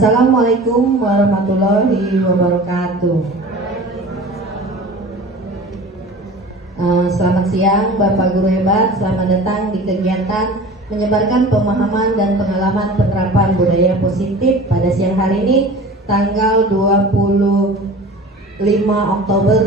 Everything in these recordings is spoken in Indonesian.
Assalamualaikum warahmatullahi wabarakatuh. Selamat siang Bapak Guru hebat, selamat datang di kegiatan menyebarkan pemahaman dan pengalaman penerapan budaya positif pada siang hari ini tanggal 25 Oktober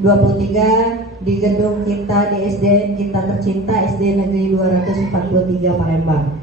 2023 di gedung kita di SDN kita tercinta SD Negeri 243 Palembang.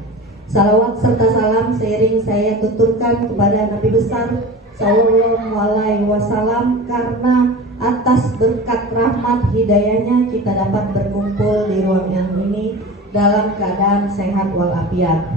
Salawat serta salam seiring saya tuturkan kepada Nabi besar Sallallahu Alaihi Wasallam, karena atas berkat rahmat hidayahnya kita dapat berkumpul di ruang yang ini dalam keadaan sehat walafiat.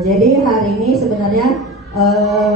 Jadi hari ini sebenarnya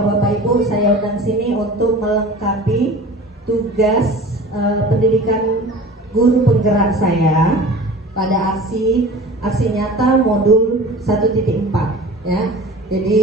Bapak Ibu saya undang sini untuk melengkapi tugas pendidikan guru penggerak saya pada aksi nyata modul 1.4 ya. Jadi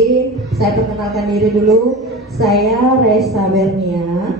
saya perkenalkan diri dulu. Saya Resa Bernia.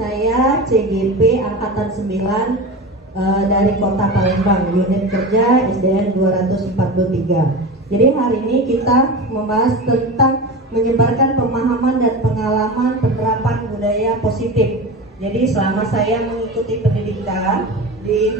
Saya CGP angkatan 9 dari Kota Palembang, unit kerja SDN 243. Jadi hari ini kita membahas tentang menyebarkan pemahaman dan pengalaman penerapan budaya positif. Jadi selama saya mengikuti pendidikan di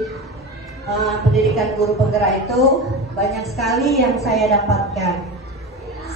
pendidikan guru penggerak itu banyak sekali yang saya dapatkan.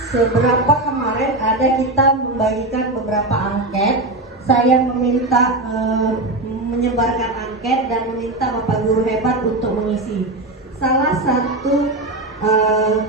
Seberapa kemarin ada kita membagikan beberapa angket, saya meminta menyebarkan angket dan meminta Bapak Guru hebat untuk mengisi. Salah satu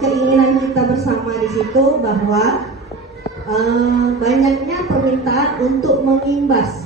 keinginan kita bersama di situ bahwa banyaknya permintaan untuk mengimbas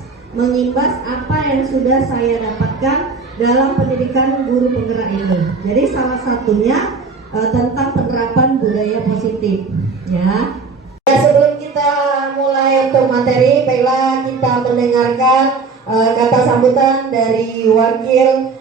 apa yang sudah saya dapatkan dalam pendidikan guru penggerak ini. Jadi salah satunya tentang penerapan budaya positif ya. Sebelum kita mulai untuk materi, baiklah kita mendengarkan kata sambutan dari wakil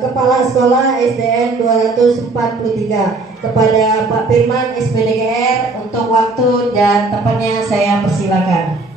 Kepala Sekolah SDN 243 kepada Pak Firman SPDGR. Untuk waktu dan tempatnya saya persilakan.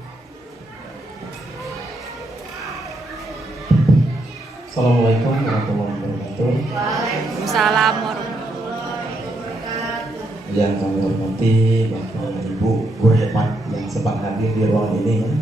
Assalamualaikum warahmatullahi wabarakatuh. Waalaikumsalam warahmatullahi wabarakatuh. Yang kami hormati Bapak Ibu guru hebat yang sempat hadir di ruangan ini.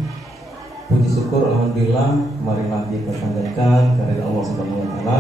Puji syukur alhamdulillah marilah kita panjatkan kehadirat Allah Subhanahu wa taala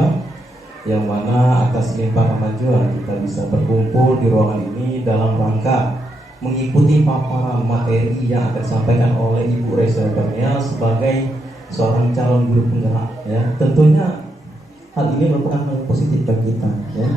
yang mana atas limpahan kemajuan kita bisa berkumpul di ruangan ini dalam rangka mengikuti paparan materi yang akan disampaikan oleh Ibu Resa Bernia sebagai seorang calon guru penggerak ya. Tentunya hal ini merupakan hal positif bagi kita ya.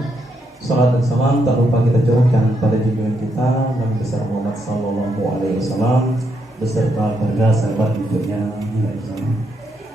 Salat dan salam tak lupa kita curahkan pada junjungan kita Nabi besar Muhammad Sallallahu Alaihi Wasallam beserta keluarga sahabat hidupnya.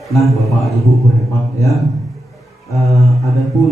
Nah, Bapak Ibu berhemat ya, adapun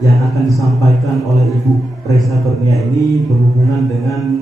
yang akan disampaikan oleh Ibu Resa Bernia ini berhubungan dengan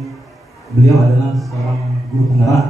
beliau adalah seorang guru penggerak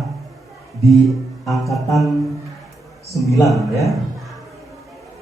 di angkatan 9 ya.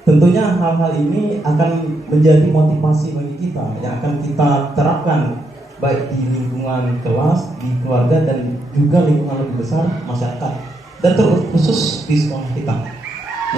Tentunya hal-hal ini akan menjadi motivasi bagi kita yang akan kita terapkan baik di lingkungan kelas, di keluarga dan juga lingkungan lebih besar masyarakat dan terkhusus di sekolah kita.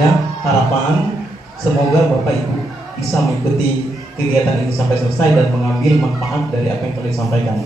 Ya, harapan semoga Bapak Ibu bisa mengikuti kegiatan ini sampai selesai dan mengambil manfaat dari apa yang telah disampaikan.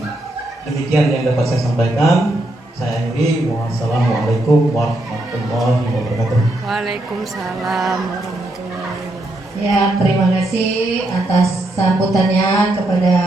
Demikian yang dapat saya sampaikan. Saya akhiri. Wassalamualaikum warahmatullahi wabarakatuh. Waalaikumsalam warahmatullahi wabarakatuh. Ya, terima kasih atas sambutannya kepada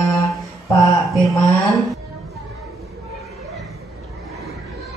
Pak Firman.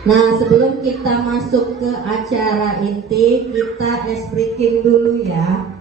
Nah, sebelum kita masuk ke acara inti, kita breaking dulu ya.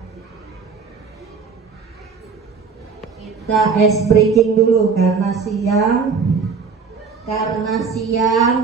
Kita breaking dulu karena siang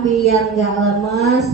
biar nggak lemes,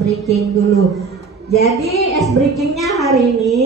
breaking dulu. Jadi breakingnya hari ini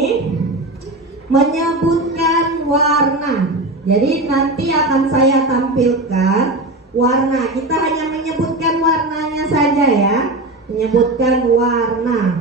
menyebutkan warna. Jadi nanti akan saya tampilkan warna. Kita hanya menyebutkan warnanya saja ya. Menyebutkan warna.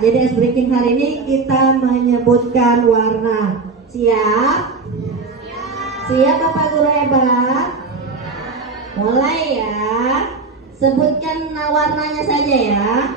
Jadi breaking hari ini kita menyebutkan warna. Siap? Siap Bapak Guru hebat? Mulai ya. Sebutkan warnanya saja ya.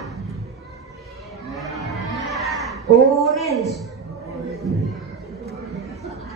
Orange.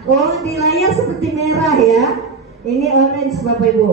Oh, di layar seperti merah ya. Ini orange Bapak Ibu.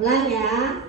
Ulang ya.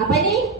Apa ini?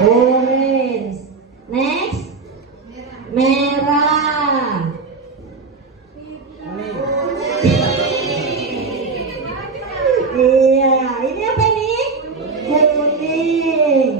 Orange. Next. Merah. Iya, ini apa ini? Kuning.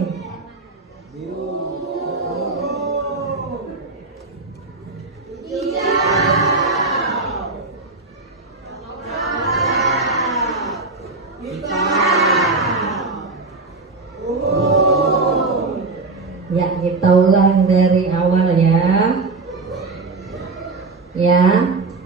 Ya, kita ulang dari awal ya. Ya.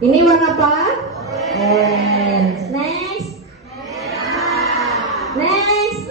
Ini warna apa? Orange. Next. Next.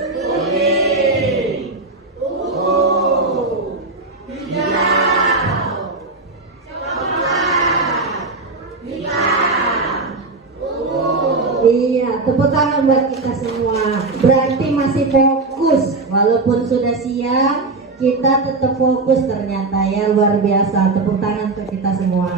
Iya, tepuk tangan buat kita semua. Berarti masih fokus. Walaupun sudah siang, kita tetap fokus ternyata ya. Luar biasa. Tepuk tangan untuk kita semua.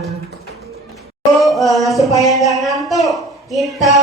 Supaya nggak ngantuk, kita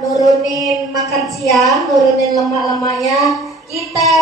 nurunin makan siang, nurunin lemak-lemaknya. Kita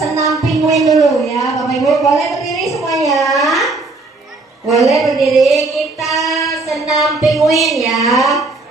senam penguin dulu ya, Bapak Ibu. Boleh berdiri semuanya? Boleh berdiri. Kita senam penguin ya,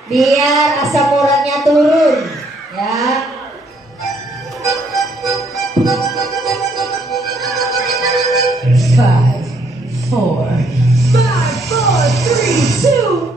biar asam uratnya turun ya. Five, four, three, two.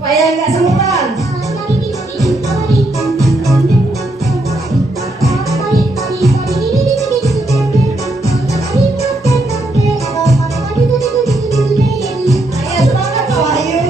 Supaya nggak semutan. Ayo semangat Pak Wahyu.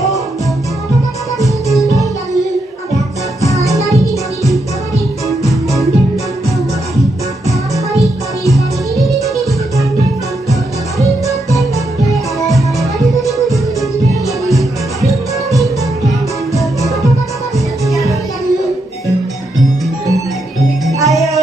Ayo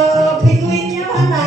penguinnya mana?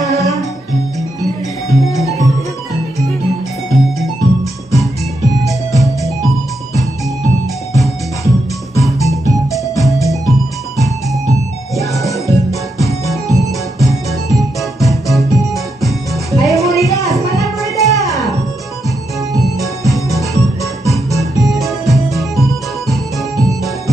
Ayo Murida, semangat Murida.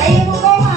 Ayo Mukoma.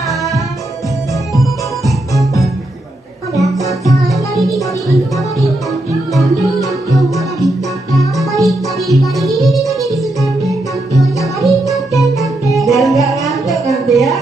Biar nggak ngantuk nanti ya.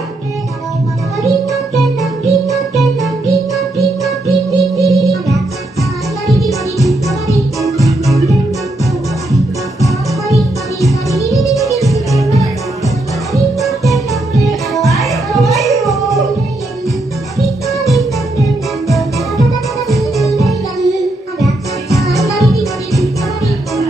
Ayo Wahyu.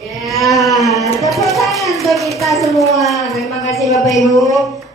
Ya, tepuk tangan untuk kita semua. Terima kasih Bapak Ibu.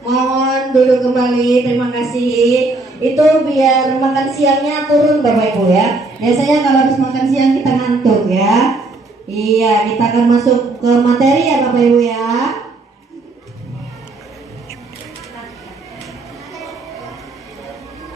Mohon duduk kembali. Terima kasih. Itu biar makan siangnya turun Bapak Ibu ya. Biasanya kalau habis makan siang kita ngantuk ya. Iya, kita akan masuk ke materi ya Bapak Ibu ya.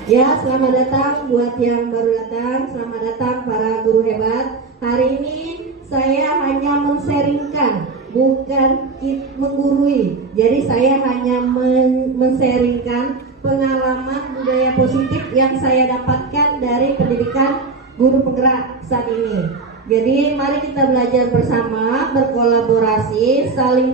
Ya, selamat datang buat yang baru datang. Selamat datang para guru hebat. Hari ini saya hanya men-sharingkan, bukan menggurui. Jadi saya hanya men-sharingkan pengalaman budaya positif yang saya dapatkan dari pendidikan guru penggerak saat ini. Jadi mari kita belajar bersama, berkolaborasi, saling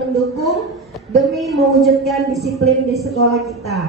mendukung demi mewujudkan disiplin di sekolah kita.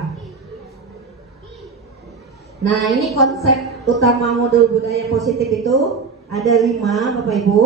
Nah, ini konsep utama modul budaya positif itu ada 5, Bapak Ibu.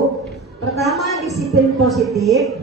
Pertama, disiplin positif.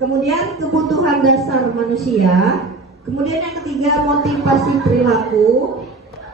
Kemudian kebutuhan dasar manusia. Kemudian yang ketiga, motivasi perilaku.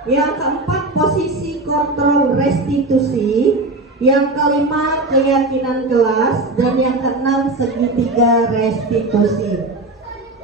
Yang keempat, posisi kontrol restitusi. Yang kelima, keyakinan kelas. Dan yang keenam, segitiga restitusi.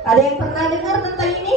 Ada yang pernah dengar tentang ini?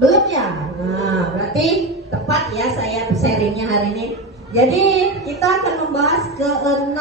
Belum ya? Nah, berarti tepat ya saya sharingnya hari ini. Jadi kita akan membahas ke-6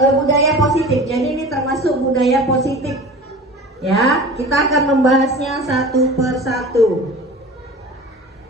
budaya positif. Jadi ini termasuk budaya positif. Ya, kita akan membahasnya satu per satu.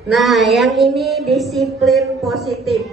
Nah, yang ini disiplin positif.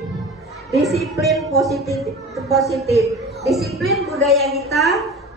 Disiplin positif. Disiplin budaya kita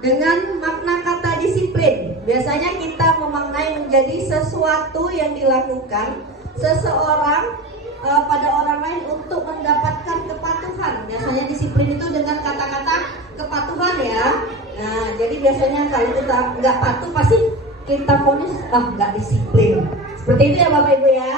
dengan makna kata disiplin. Biasanya kita memaknai menjadi sesuatu yang dilakukan seseorang pada orang lain untuk mendapatkan kepatuhan. Biasanya disiplin itu dengan kata-kata kepatuhan ya. Nah, jadi biasanya kalau kita nggak patuh pasti kita vonis nggak disiplin. Seperti itu ya Bapak Ibu ya.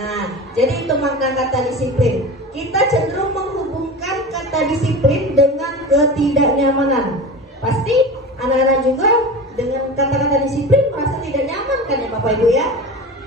Nah, jadi itu makna kata disiplin. Kita cenderung menghubungkan kata disiplin dengan ketidaknyamanan. Pasti anak-anak juga dengan kata-kata disiplin merasa tidak nyaman kan ya Bapak Ibu ya.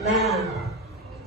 Nah,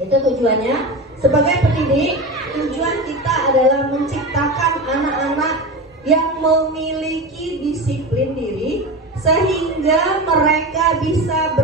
itu tujuannya. Sebagai pendidik, tujuan kita adalah menciptakan anak-anak yang memiliki disiplin diri sehingga mereka bisa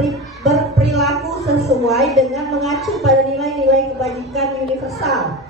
berperilaku sesuai dengan mengacu pada nilai-nilai kebajikan universal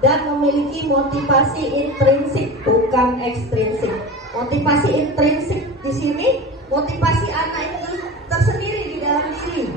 dan memiliki motivasi intrinsik bukan ekstrinsik. Motivasi intrinsik di sini motivasi anak itu tersendiri di dalam diri.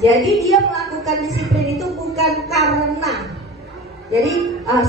Jadi dia melakukan disiplin itu bukan karena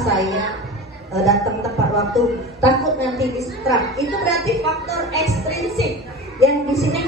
saya datang tepat waktu, takut nanti distract. Itu berarti faktor ekstrinsik. Yang di sini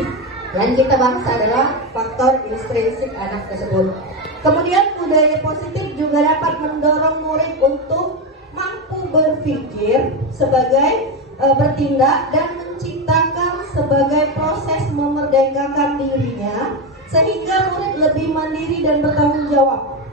dan kita bahas adalah faktor intrinsik anak tersebut. Kemudian budaya positif juga dapat mendorong murid untuk mampu berpikir sebagai bertindak dan menciptakan sebagai proses memerdekakan dirinya sehingga murid lebih mandiri dan bertanggung jawab.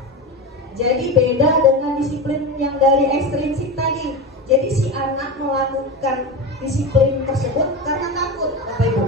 Jadi beda dengan disiplin yang dari ekstrinsik tadi. Jadi si anak melakukan disiplin tersebut karena takut, Bapak Ibu.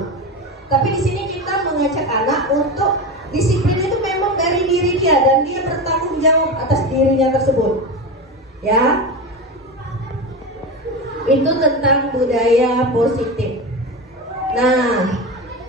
Tapi di sini kita mengajak anak untuk disiplin itu memang dari diri dia dan dia bertanggung jawab atas dirinya tersebut. Ya. Itu tentang budaya positif. Nah,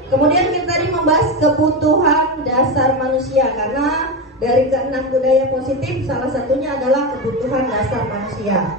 kemudian kita tadi membahas kebutuhan dasar manusia karena dari ke-6 budaya positif salah satunya adalah kebutuhan dasar manusia.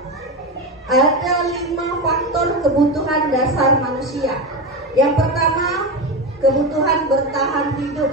Ada 5 faktor kebutuhan dasar manusia. Yang pertama, kebutuhan bertahan hidup.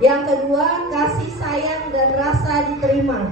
Yang kedua, kasih sayang dan rasa diterima.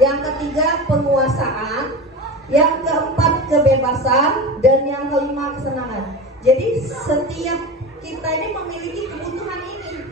Yang ketiga, penguasaan. Yang keempat, kebebasan. Dan yang kelima, kesenangan. Jadi setiap kita ini memiliki kebutuhan ini,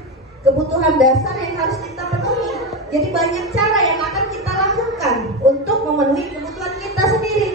kebutuhan dasar yang harus kita penuhi. Jadi banyak cara yang akan kita lakukan untuk memenuhi kebutuhan kita sendiri.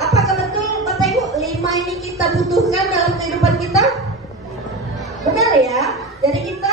Apakah betul Bapak Ibu 5 ini kita butuhkan dalam kehidupan kita? Benar ya. Jadi kita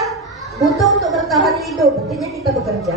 butuh untuk bertahan hidup, buktinya kita bekerja.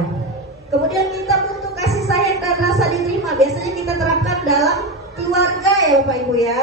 Kemudian kita butuh kasih sayang dan rasa diterima. Biasanya kita terapkan dalam keluarga ya Bapak Ibu ya.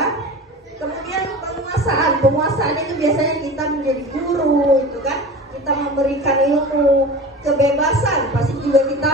Kemudian penguasaan itu biasanya kita menjadi guru, itu kan kita memberikan ilmu. Kebebasan pasti juga kita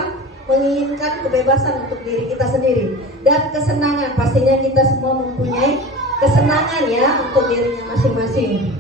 menginginkan kebebasan untuk diri kita sendiri. Dan kesenangan pastinya kita semua mempunyai kesenangan ya untuk dirinya masing-masing.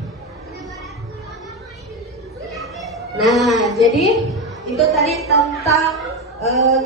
Nah, jadi itu tadi tentang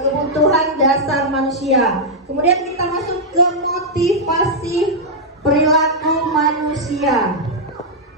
kebutuhan dasar manusia. Kemudian kita masuk ke motivasi perilaku manusia.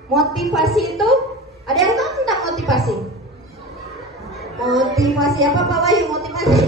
Motivasi itu, ada yang tahu tentang motivasi? Motivasi apa Pak Wahyu? Motivasi?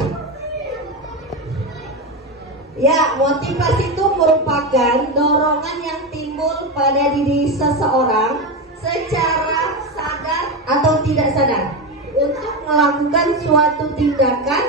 Ya, motivasi itu merupakan dorongan yang timbul pada diri seseorang secara sadar atau tidak sadar untuk melakukan suatu tindakan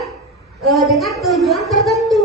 dengan tujuan tertentu.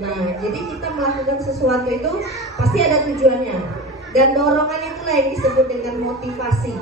Nah, jadi kita melakukan sesuatu itu pasti ada tujuannya. dan dorongan itulah yang disebut dengan motivasi.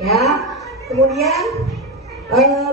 Ya. Kemudian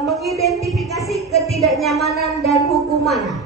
mengidentifikasi ketidaknyamanan dan hukuman.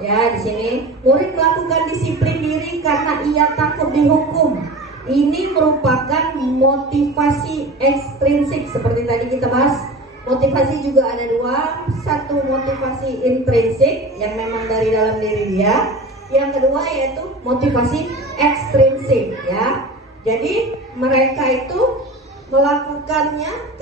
Ya, di sini murid melakukan disiplin diri karena ia takut dihukum. Ini merupakan motivasi ekstrinsik seperti tadi kita bahas. Motivasi juga ada dua, satu motivasi intrinsik yang memang dari dalam diri dia, yang kedua yaitu motivasi ekstrinsik ya. Jadi mereka itu melakukannya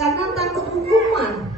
karena takut hukuman.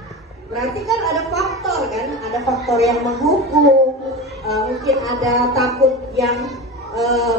Berarti kan ada faktor yang menghukum, mungkin ada takut yang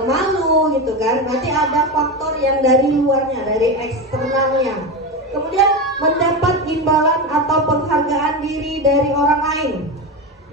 malu gitu kan. Berarti ada faktor yang dari luarnya, dari eksternalnya. Kemudian mendapat imbalan atau penghargaan diri dari orang lain.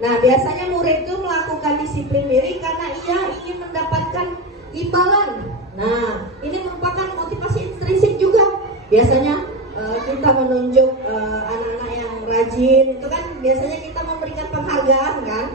Nah, biasanya murid itu melakukan disiplin diri karena ia ingin mendapatkan imbalan. Nah, ini merupakan motivasi intrinsik juga. Biasanya kita menunjuk anak-anak yang rajin, itu kan biasanya kita memberikan penghargaan kan.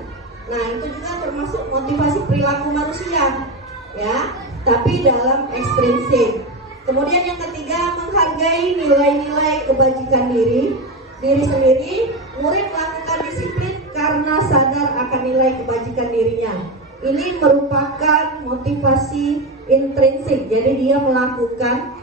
Nah, itu juga termasuk motivasi perilaku manusia, ya. Tapi dalam ekstrinsik. Kemudian yang ketiga, menghargai nilai-nilai kebajikan diri sendiri. Murid melakukan disiplin karena sadar akan nilai kebajikan dirinya. Ini merupakan motivasi intrinsik. Jadi dia melakukan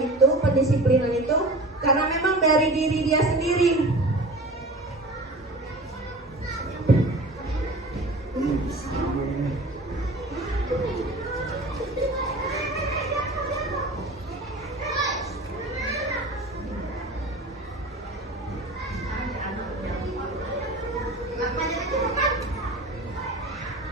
itu, pendisiplinan itu karena memang dari diri dia sendiri.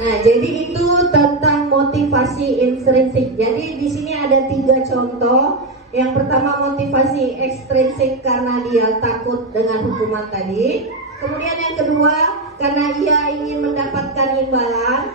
Nah, jadi itu tentang motivasi intrinsik. Jadi di sini ada 3 contoh. Yang pertama motivasi ekstrinsik karena dia takut dengan hukuman tadi. Kemudian yang kedua karena ia ingin mendapatkan imbalan.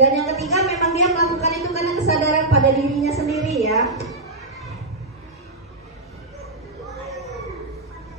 Dan yang ketiga memang dia melakukan itu karena kesadaran pada dirinya sendiri ya.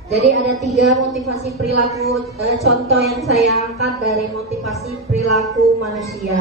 Jadi ada 3 motivasi perilaku, contoh yang saya angkat dari motivasi perilaku manusia.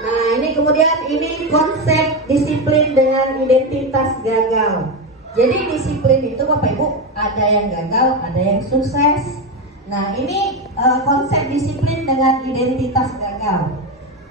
Nah, ini kemudian ini konsep disiplin dengan identitas gagal. Jadi disiplin itu Bapak Ibu ada yang gagal, ada yang sukses. Nah, ini konsep disiplin dengan identitas gagal.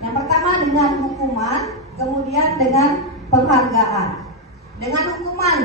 Yang pertama dengan hukuman, kemudian dengan penghargaan. Dengan hukuman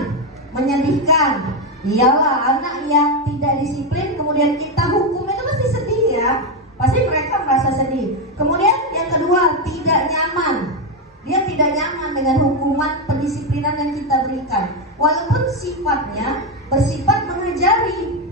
menyedihkan. Iyalah, anak yang tidak disiplin kemudian kita hukum itu pasti sedih ya. Pasti mereka merasa sedih. Kemudian yang kedua, tidak nyaman. Dia tidak nyaman dengan hukuman pendisiplinan yang kita berikan. Walaupun sifatnya bersifat mengajari.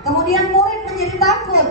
Kemudian murid menjadi takut.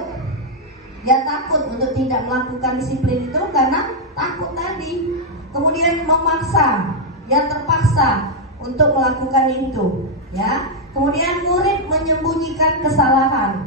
Dia takut untuk tidak melakukan disiplin itu karena takut tadi. Kemudian memaksa, dia terpaksa untuk melakukan itu. Ya, kemudian murid menyembunyikan kesalahan.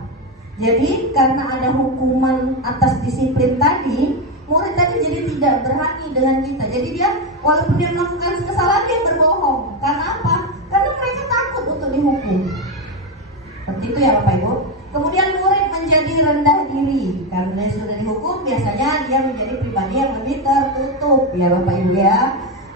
Jadi karena ada hukuman atas disiplin tadi, murid tadi jadi tidak berani dengan kita. Jadi dia walaupun dia melakukan kesalahan dia berbohong. Karena apa? Karena mereka takut untuk dihukum. Seperti itu ya Bapak Ibu. Kemudian murid menjadi rendah diri. Karena dia sudah dihukum, biasanya dia menjadi pribadi yang lebih tertutup ya Bapak Ibu ya.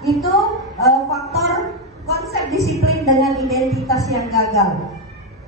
Itu faktor konsep disiplin dengan identitas yang gagal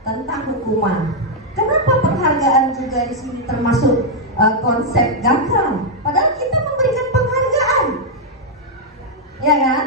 tentang hukuman. Kenapa penghargaan juga di sini termasuk konsep gagal? Padahal kita memberikan penghargaan, ya kan?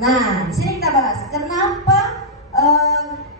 Nah, di sini kita bahas kenapa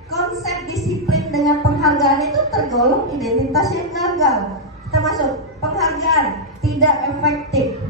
konsep disiplin dengan penghargaan itu tergolong identitas yang gagal. Kita masuk penghargaan tidak efektif.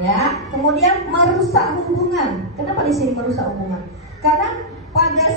Ya, kemudian merusak hubungan. Kenapa di sini merusak hubungan? Karena pada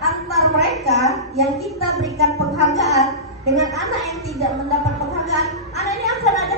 antar mereka yang kita berikan penghargaan dengan anak yang tidak mendapat penghargaan, anak ini akan ada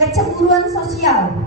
kecemburuan sosial.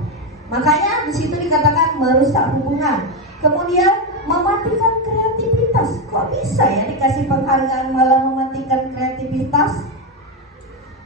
Makanya di situ dikatakan merusak hubungan. Kemudian mematikan kreativitas. Kok bisa ya dikasih penghargaan malah mematikan kreativitas?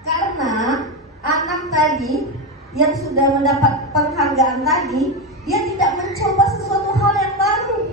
Karena anak tadi yang sudah mendapat penghargaan tadi, dia tidak mencoba sesuatu hal yang baru.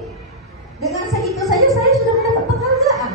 Dengan segitu saja saya sudah mendapat penghargaan.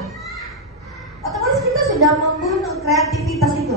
Otomatis kita sudah membunuh kreativitas itu.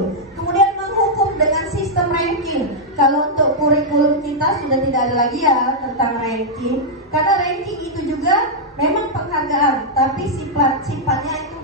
kalau untuk kurikulum kita sudah tidak ada lagi ya tentang ranking, karena ranking itu juga memang penghargaan, tapi sifatnya itu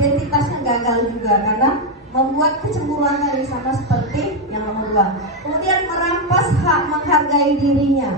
identitasnya gagal juga karena membuat kecemburuan tadi, sama seperti yang nomor 2. Kemudian merampas hak menghargai dirinya.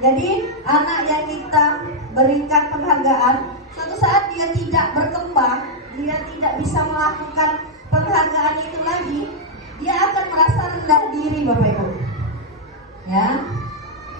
Jadi anak yang kita berikan penghargaan, suatu saat dia tidak berkembang, dia tidak bisa melakukan penghargaan itu lagi, dia akan merasa rendah diri, Bapak Ibu. Ya,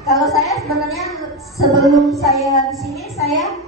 kalau saya sebenarnya sebelum saya di sini saya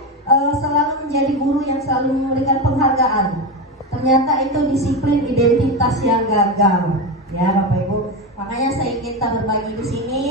selalu menjadi guru yang selalu memberikan penghargaan. Ternyata itu disiplin identitas yang gagal, ya Bapak Ibu. Makanya saya ingin kita berbagi di sini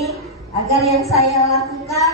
agar yang saya lakukan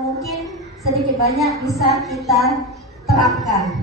mungkin sedikit banyak bisa kita terapkan.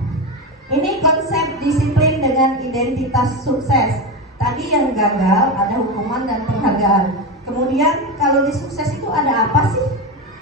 Ini konsep disiplin dengan identitas sukses. Tadi yang gagal ada hukuman dan penghargaan. Kemudian kalau di sukses itu ada apa sih?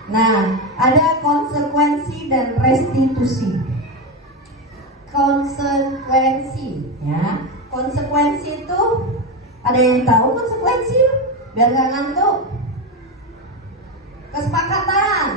Nah, ada konsekuensi dan restitusi. Konsekuensi, ya. Konsekuensi itu ada yang tahu konsekuensi? Biar nggak ngantuk. Kesepakatan.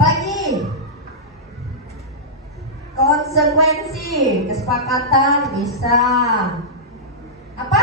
Pagi. Konsekuensi, kesepakatan bisa. Apa?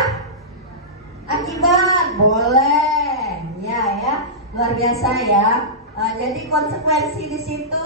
Akibat, boleh. Ya, luar biasa ya. Jadi konsekuensi di situ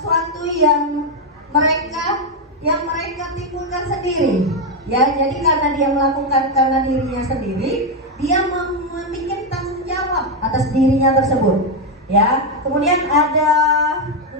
suatu yang mereka timbulkan sendiri. Ya, jadi karena dia melakukan karena dirinya sendiri, dia membuat tanggung jawab atas dirinya tersebut. Ya, kemudian ada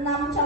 5.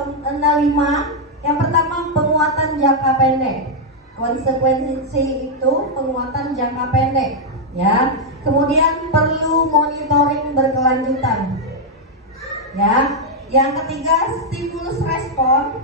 Yang pertama, penguatan jangka pendek. Konsekuensi itu penguatan jangka pendek. Ya, kemudian perlu monitoring berkelanjutan. Ya, yang ketiga, stimulus respon.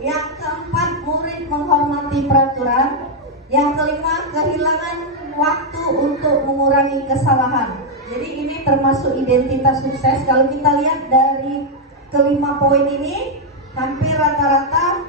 Yang keempat, murid menghormati peraturan. Yang kelima, kehilangan waktu untuk mengurangi kesalahan. Jadi ini termasuk identitas sukses. Kalau kita lihat dari kelima poin ini, hampir rata-rata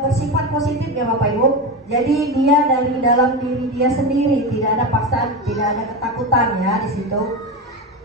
bersifat positif ya Bapak Ibu. Jadi dia dari dalam diri dia sendiri, tidak ada paksaan, tidak ada ketakutan ya di situ.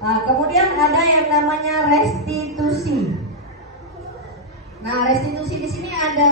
Kemudian ada yang namanya restitusi. Nah, restitusi di sini ada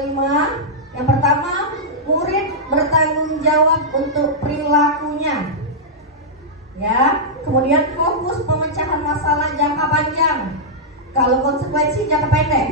5. Yang pertama, murid bertanggung jawab untuk perilakunya. Ya, kemudian fokus pemecahan masalah jangka panjang. Kalau konsekuensi jangka pendek.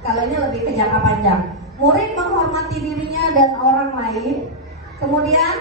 Kalau ini lebih ke jangka panjang. Murid menghormati dirinya dan orang lain. Kemudian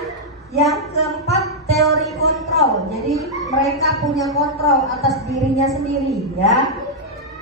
yang keempat, teori kontrol. Jadi mereka punya kontrol atas dirinya sendiri, ya.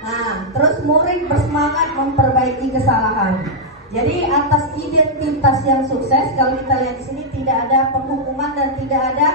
Nah, terus murid bersemangat memperbaiki kesalahan. Jadi atas identitas yang sukses, kalau kita lihat di sini tidak ada penghukuman dan tidak ada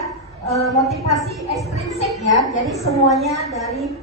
motivasi ekstrinsik ya. Jadi semuanya dari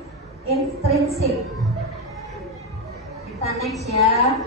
intrinsik. Kita next ya.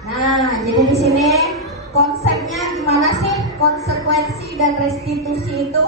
Nah, jadi di sini konsepnya gimana sih konsekuensi dan restitusi itu?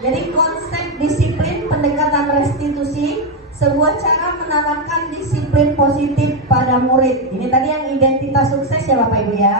Jadi konsep disiplin pendekatan restitusi, sebuah cara menanamkan disiplin positif pada murid. Ini tadi yang identitas sukses ya Bapak Ibu ya.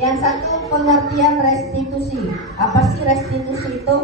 Yang satu, pengertian restitusi. Apa sih restitusi itu?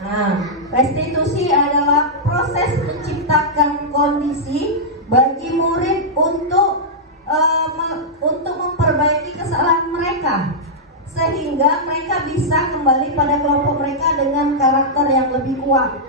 Nah, restitusi adalah proses menciptakan kondisi bagi murid untuk memperbaiki kesalahan mereka, sehingga mereka bisa kembali pada kelompok mereka dengan karakter yang lebih kuat.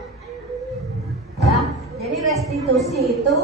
Ya, jadi restitusi itu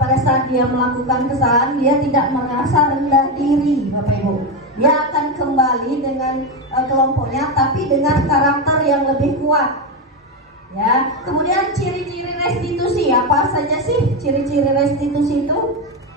pada saat dia melakukan kesalahan, dia tidak merasa rendah diri, Bapak Ibu. Dia akan kembali dengan kelompoknya, tapi dengan karakter yang lebih kuat. Ya, kemudian ciri-ciri restitusi, apa saja sih ciri-ciri restitusi itu?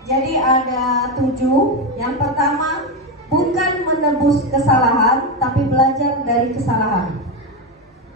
Jadi ada 7. Yang pertama, bukan menebus kesalahan, tapi belajar dari kesalahan.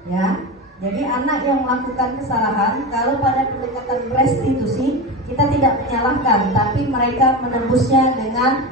Ya, jadi anak yang melakukan kesalahan, kalau pada pendekatan restitusi, kita tidak menyalahkan, tapi mereka menebusnya dengan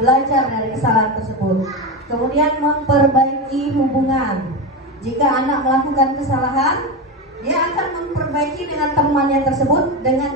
belajar dari kesalahan tersebut. Kemudian memperbaiki hubungan. Jika anak melakukan kesalahan, dia akan memperbaiki dengan temannya tersebut dengan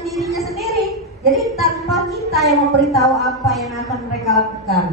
dirinya sendiri. Jadi tanpa kita yang memberitahu apa yang akan mereka lakukan.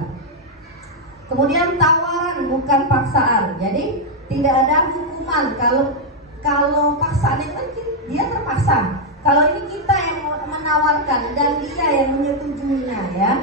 Kemudian tawaran bukan paksaan. Jadi tidak ada hukuman. Kalau paksaan itu kan dia terpaksa. Kalau ini kita yang menawarkan dan dia yang menyetujuinya, ya.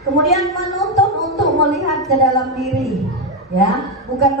Kemudian menuntut untuk melihat ke dalam diri, ya, bukan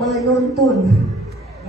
menuntun,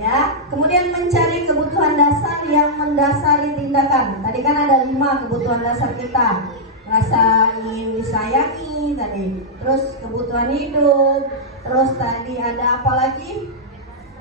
ya. Kemudian mencari kebutuhan dasar yang mendasari tindakan. Tadi kan ada 5 kebutuhan dasar kita. Rasa ingin disayangi tadi, terus kebutuhan hidup, terus tadi ada apa lagi?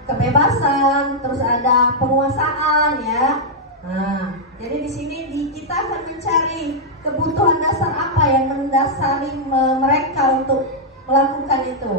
Kebebasan, terus ada penguasaan, ya. Nah, jadi di sini kita akan mencari kebutuhan dasar apa yang mendasari mereka untuk melakukan itu.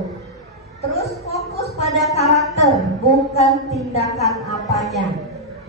Terus fokus pada karakter, bukan tindakan apanya.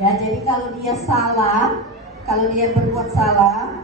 Ya, jadi kalau dia salah, kalau dia berbuat salah,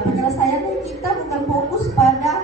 penyelesaiannya kita bukan fokus pada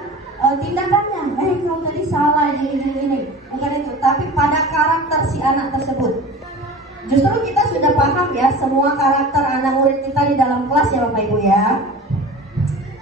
tindakannya. Kalau tadi salah gini, bukan itu, tapi pada karakter si anak tersebut. Justru kita sudah paham ya semua karakter anak murid kita di dalam kelas ya Bapak Ibu ya.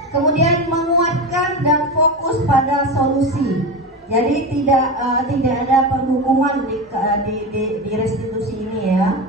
Kemudian menguatkan dan fokus pada solusi. Jadi tidak ada penghukuman di restitusi ini ya.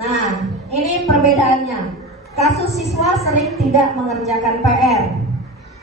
Nah, ini perbedaannya. Kasus siswa sering tidak mengerjakan PR.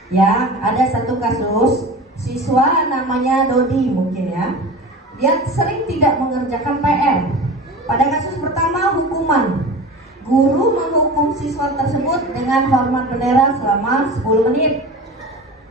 Ya, ada satu kasus siswa namanya Dodi mungkin ya. Dia sering tidak mengerjakan PR. Pada kasus pertama hukuman. Guru menghukum siswa tersebut dengan hormat bendera selama 10 menit.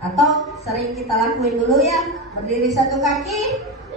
Atau sering kita lakuin dulu ya, berdiri 1 kaki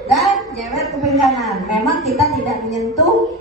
dan jewer kuping kanan. Memang kita tidak menyentuh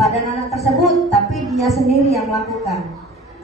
badan anak tersebut, tapi dia sendiri yang melakukan.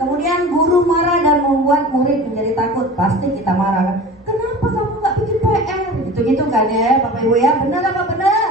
Kemudian guru marah dan membuat murid menjadi takut. Pasti kita marah kan? Kenapa kamu gak bikin PR? Gitu-gitu kan ya Bapak Ibu ya. Benar apa benar?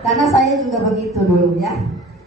Karena saya juga begitu dulu ya.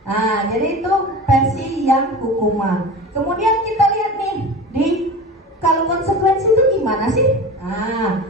Nah, jadi itu versi yang hukuman. Kemudian kita lihat nih kalau konsekuensi itu gimana sih? Nah,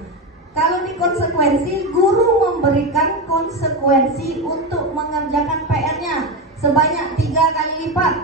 kalau di konsekuensi, guru memberikan konsekuensi untuk mengerjakan PR-nya sebanyak 3 kali lipat.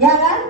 Ya kan?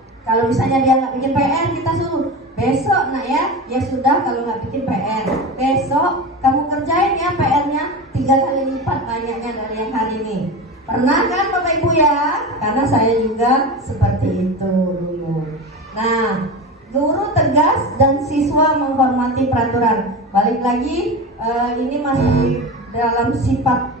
Kalau misalnya dia nggak bikin PR, kita suruh besok nak ya sudah kalau nggak bikin PR, besok kamu kerjain ya PR-nya 3 kali lipat banyaknya dari yang hari ini. Pernah kan Bapak Ibu ya? Karena saya juga seperti itu dulu. Nah, guru tegas dan siswa menghormati peraturan. Balik lagi, ini masih dalam sifat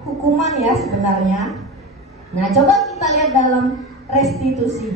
hukuman ya sebenarnya. Nah, coba kita lihat dalam restitusi.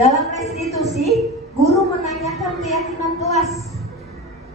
Dalam restitusi, guru menanyakan keyakinan kelas.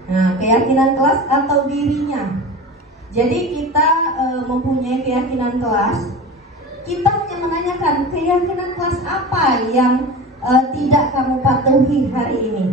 Nah, keyakinan kelas atau dirinya. Jadi kita mempunyai keyakinan kelas. Kita hanya menanyakan keyakinan kelas apa yang tidak kamu patuhi hari ini.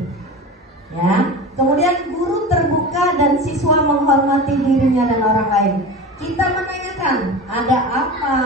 Ya. Kemudian guru terbuka dan siswa menghormati dirinya dan orang lain. Kita menanyakan ada apa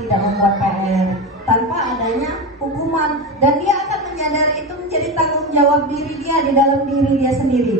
tidak membuat PR tanpa adanya hukuman, dan dia akan menyadari itu menjadi tanggung jawab diri dia di dalam diri dia sendiri.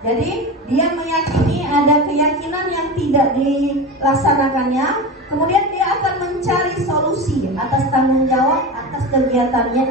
Jadi dia meyakini ada keyakinan yang tidak dilaksanakannya, kemudian dia akan mencari solusi atas tanggung jawab atas kegiatannya,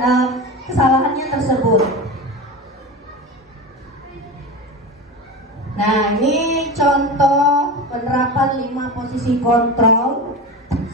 kesalahannya tersebut. Nah, ini contoh penerapan 5 posisi kontrol.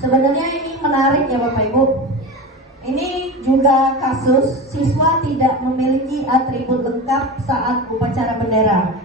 Sebenarnya ini menarik ya Bapak Ibu. Ini juga kasus siswa tidak memiliki atribut lengkap saat upacara bendera.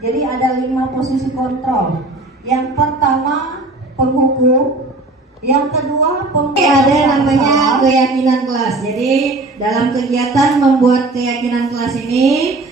Jadi ada 5 posisi kontrol. Yang pertama penghukum, yang kedua ada yang namanya keyakinan kelas. Jadi dalam kegiatan membuat keyakinan kelas ini,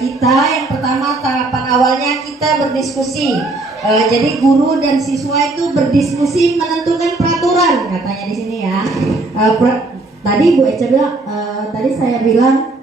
kita yang pertama tahapan awalnya kita berdiskusi. Jadi guru dan siswa itu berdiskusi menentukan peraturan, katanya di sini ya. Tadi Bu Eca bilang, tadi saya bilang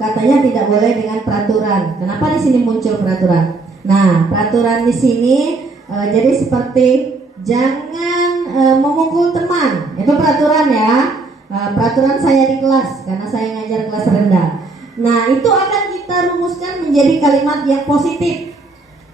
katanya tidak boleh dengan peraturan. Kenapa di sini muncul peraturan? Nah, peraturan di sini jadi seperti jangan memukul teman. Itu peraturan ya. Peraturan saya di kelas karena saya ngajar kelas rendah. Nah, itu akan kita rumuskan menjadi kalimat yang positif.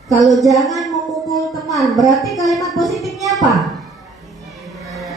Kalau jangan memukul teman, berarti kalimat positifnya apa?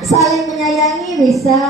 Saling menyayangi bisa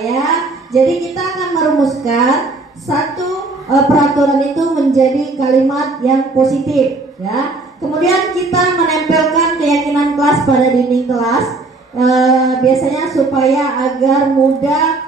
ya. Jadi kita akan merumuskan satu peraturan itu menjadi kalimat yang positif, ya. Kemudian kita menempelkan keyakinan kelas pada dinding kelas, biasanya supaya agar mudah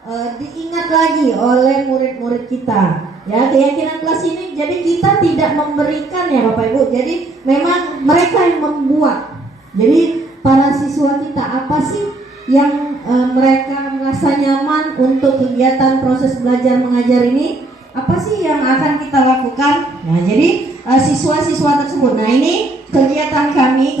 diingat lagi oleh murid-murid kita. Ya, keyakinan kelas ini jadi kita tidak memberikan ya Bapak Ibu. Jadi memang mereka yang membuat. Jadi para siswa kita apa sih yang mereka merasa nyaman untuk kegiatan proses belajar mengajar ini? Apa sih yang akan kita lakukan? Nah, jadi siswa-siswa tersebut. Nah, ini kegiatan kami,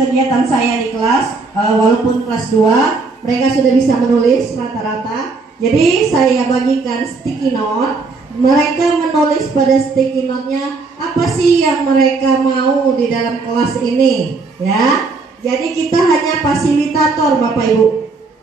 kegiatan saya di kelas, walaupun kelas 2, mereka sudah bisa menulis rata-rata. Jadi saya bagikan sticky note. Mereka menulis pada sticky note-nya apa sih yang mereka mau di dalam kelas ini, ya. Jadi kita hanya fasilitator Bapak Ibu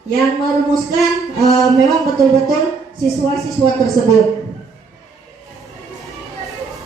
yang merumuskan memang betul-betul siswa-siswa tersebut.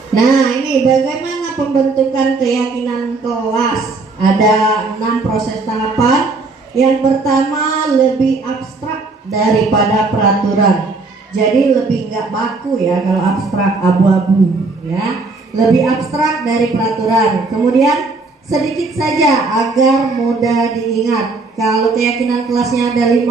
Nah, ini bagaimana pembentukan keyakinan kelas. Ada 6 proses tahapan. Yang pertama lebih abstrak daripada peraturan. Jadi lebih nggak baku ya kalau abstrak, abu-abu ya. Lebih abstrak dari peraturan. Kemudian sedikit saja agar mudah diingat. Kalau keyakinan kelasnya ada 50,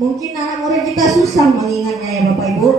mungkin anak murid kita susah mengingatnya ya Bapak Ibu.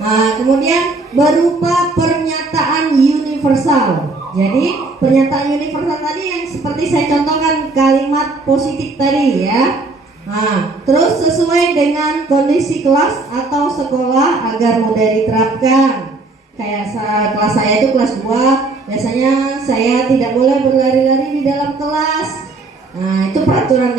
Nah, kemudian berupa pernyataan universal. Jadi pernyataan universal tadi yang seperti saya contohkan kalimat positif tadi ya. Nah, terus sesuai dengan kondisi kelas atau sekolah agar mudah diterapkan. Kayak kelas saya itu kelas 2, biasanya saya tidak boleh berlari-lari di dalam kelas. Nah, itu peraturan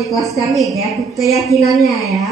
di kelas kami ya, keyakinannya ya.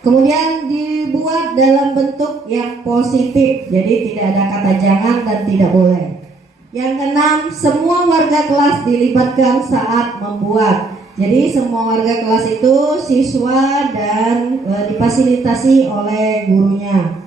Kemudian dibuat dalam bentuk yang positif, jadi tidak ada kata jangan dan tidak boleh. Yang keenam, semua warga kelas dilibatkan saat membuat. Jadi semua warga kelas itu siswa dan difasilitasi oleh gurunya.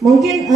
Mungkin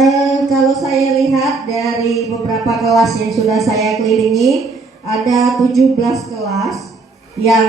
kalau saya lihat dari beberapa kelas yang sudah saya kelilingi, ada 17 kelas yang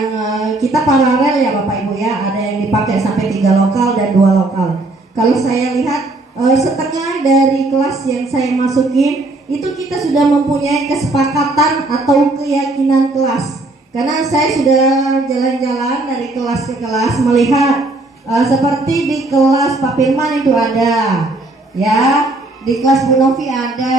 kita paralel ya Bapak Ibu ya. Ada yang dipakai sampai 3 lokal dan 2 lokal. Kalau saya lihat setengah dari kelas yang saya masukin itu kita sudah mempunyai kesepakatan atau keyakinan kelas. Karena saya sudah jalan-jalan dari kelas ke kelas melihat seperti di kelas Pak Firman itu ada, ya, di kelas Bu Novi ada,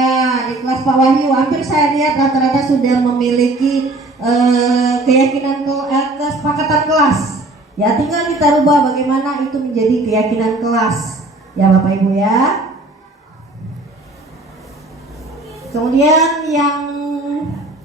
di kelas Pak Wahyu hampir saya lihat rata-rata sudah memiliki keyakinan kesepakatan kelas. Ya, tinggal kita rubah bagaimana itu menjadi keyakinan kelas, ya Bapak Ibu ya. Kemudian yang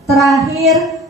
terakhir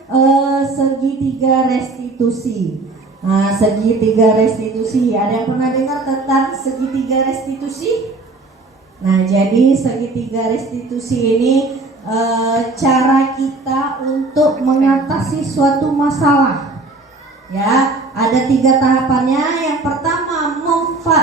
segitiga restitusi. Nah, segitiga restitusi, ada yang pernah dengar tentang segitiga restitusi? Nah, jadi segitiga restitusi ini cara kita untuk mengatasi suatu masalah. Ya, ada 3 tahapannya. Yang pertama,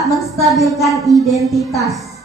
menstabilkan identitas.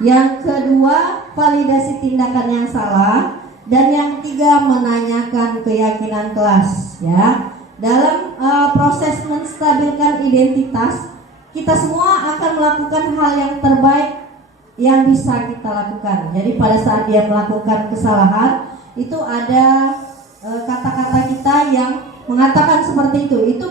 Yang kedua, validasi tindakan yang salah. Dan yang ketiga, menanyakan keyakinan kelas. Ya, dalam proses menstabilkan identitas, kita semua akan melakukan hal yang terbaik yang bisa kita lakukan. Jadi pada saat dia melakukan kesalahan, itu ada kata-kata kita yang mengatakan seperti itu. Itu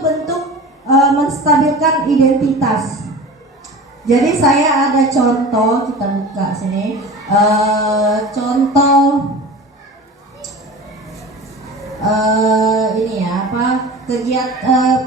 bentuk menstabilkan identitas. Jadi saya ada contoh, kita buka sini. Contoh ini ya, kegiatan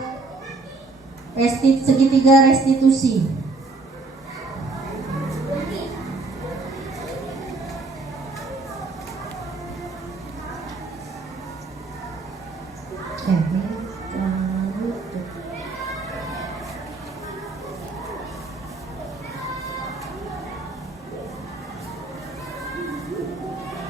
segitiga restitusi.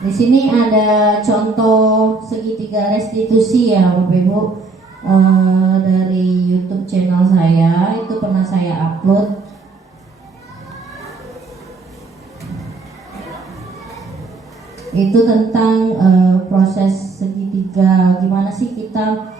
Di sini ada contoh segitiga restitusi ya Bapak Ibu, dari YouTube channel saya, itu pernah saya upload. Itu tentang proses segitiga, gimana sih kita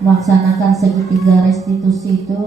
melaksanakan segitiga restitusi itu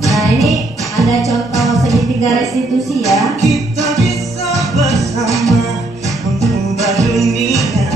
nah ini ada contoh segitiga restitusi ya. Kita bisa bersama mengubah dunia.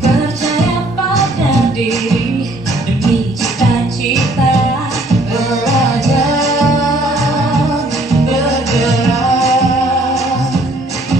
Percaya pada diri demi cita-cita. Belajar, bergerak,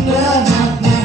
bermakna.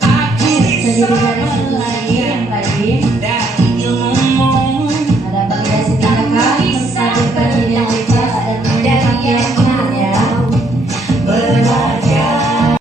Aku bisa Segitiga restitusi yang tadi dari ilmu. ada validasi tindakan, menstabilkan identitas dan menjaga keyakinan ya. Belajar.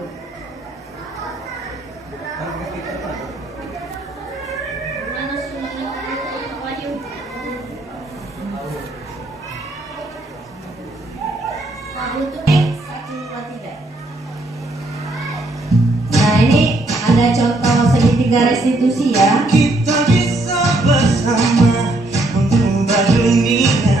Nah ini ada contoh segitiga restitusi ya. Kita bisa bersama mengubah dunia.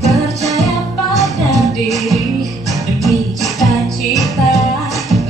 Percaya pada diri demi cita-cita.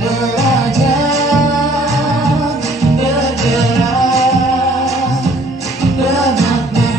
Belajar, bergerak, bermakna.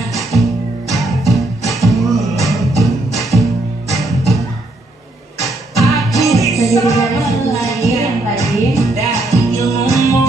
Aku bisa Segitiga restitusi yang tadi dari ilmu.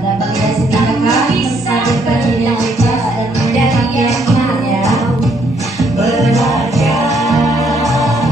ada validasi tindakan, menstabilkan identitas dan menjaga keyakinan ya. Belajar.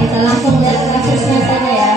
Kita langsung lihat kasusnya saja ya.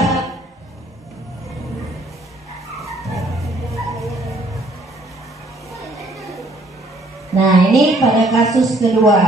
Nah ini pada kasus kedua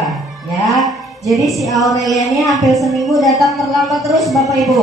ya. Jadi si Aurelia ini hampir seminggu datang terlambat terus Bapak Ibu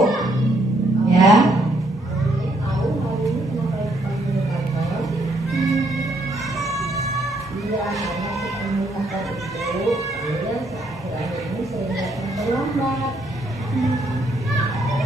ya.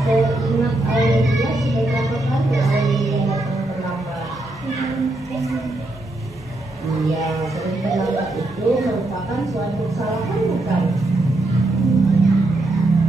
Seingat Aurelia sudah berapa kali Aurelia datang terlambat? Iya, sering terlambat itu merupakan suatu kesalahan bukan?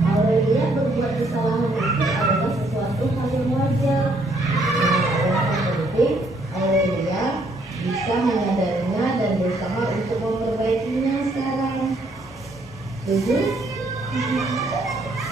Aurelia berbuat kesalahan itu adalah sesuatu hal yang wajar. Nah, yang penting Aurelia bisa menyadarinya dan berusaha untuk memperbaikinya sekarang. Setuju?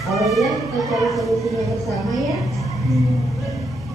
Aurelia, kita cari solusinya bersama ya.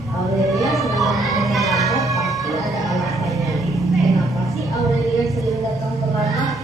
Aurelia sering terlambat pasti ada alasannya. Kenapa sih Aurelia sering datang terlambat?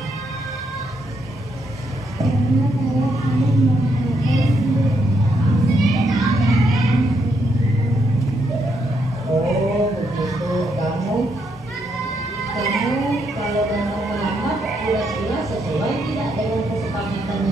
Karena saya harus Oh begitu, kamu kalau datang terlambat kira-kira sesuai tidak dengan kesepakatan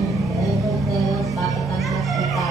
kelas kita?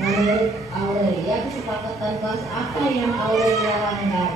Menurut Aurelia kesepakatan kelas apa yang Aurelia langgar?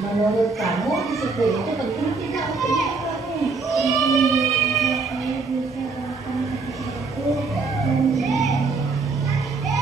Menurut kamu disiplin itu penting tidak untuk kamu?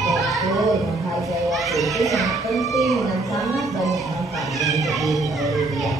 Betul, menghargai waktu itu sangat penting dan sangat banyak manfaatnya untuk diri Aurelia.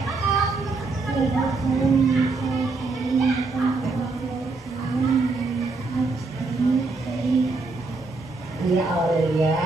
Iya Aurelia,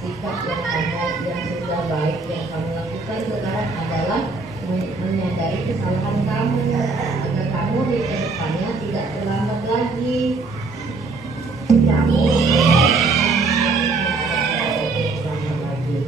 sikap yang sudah baik yang kamu lakukan sekarang adalah menyadari kesalahan kamu agar kamu di kedepannya tidak terlambat lagi. Kamu terlambat lagi.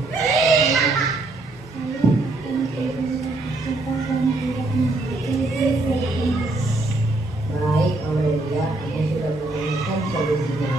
Baik Aurelia, kamu sudah menemukan solusinya.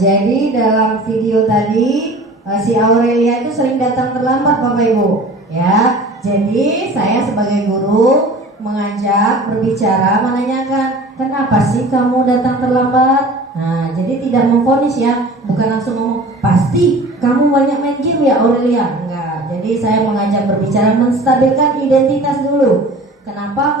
jadi dalam video tadi si Aurelia itu sering datang terlambat Bapak Ibu, ya. Jadi saya sebagai guru mengajak, berbicara, menanyakan, kenapa sih kamu datang terlambat? Nah, jadi tidak memvonis ya, bukan langsung ngomong, pasti kamu banyak main game ya Aurelia. Enggak, jadi saya mengajak berbicara, menstabilkan identitas dulu. Kenapa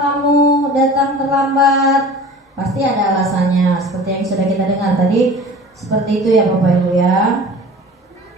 kamu datang terlambat? Pasti ada alasannya, seperti yang sudah kita dengar tadi. Seperti itu ya Bapak Ibu ya.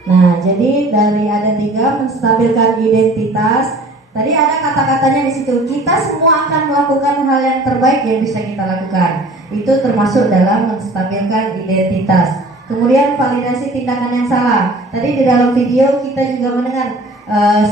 Nah, jadi dari ada 3, menstabilkan identitas. Tadi ada kata-katanya di situ. Kita semua akan melakukan hal yang terbaik yang bisa kita lakukan. Itu termasuk dalam menstabilkan identitas. Kemudian validasi tindakan yang salah. Tadi di dalam video kita juga mendengar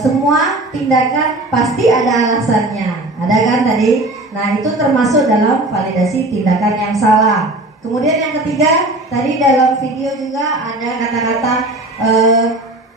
semua tindakan pasti ada alasannya. Ada kan tadi? Nah, itu termasuk dalam validasi tindakan yang salah. Kemudian yang ketiga, tadi dalam video juga ada kata-kata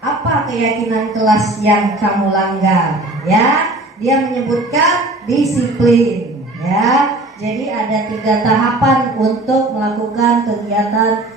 apa keyakinan kelas yang kamu langgar, ya? Dia menyebutkan disiplin, ya. Jadi ada 3 tahapan untuk melakukan kegiatan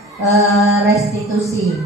restitusi.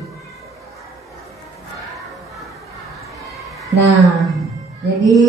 Nah, jadi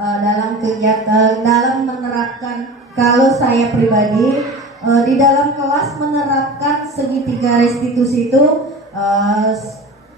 dalam kegiatan, dalam menerapkan, kalau saya pribadi di dalam kelas menerapkan segitiga restitusi itu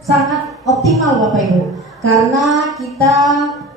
sangat optimal Bapak Ibu, karena kita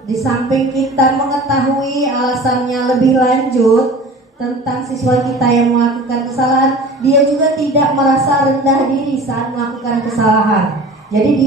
di samping kita mengetahui alasannya lebih lanjut tentang siswa kita yang melakukan kesalahan, dia juga tidak merasa rendah diri saat melakukan kesalahan. Jadi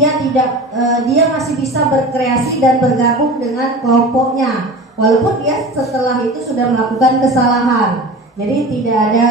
dia masih bisa berkreasi dan bergabung dengan kelompoknya walaupun dia setelah itu sudah melakukan kesalahan. Jadi tidak ada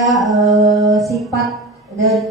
sifat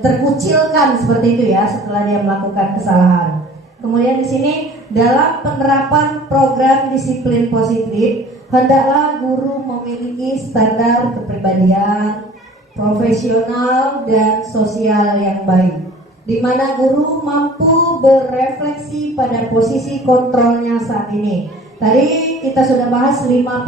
terkucilkan seperti itu ya setelah dia melakukan kesalahan. Kemudian di sini dalam penerapan program disiplin positif, hendaklah guru memiliki standar kepribadian, profesional dan sosial yang baik, di mana guru mampu berefleksi pada posisi kontrolnya saat ini. Tadi kita sudah bahas 5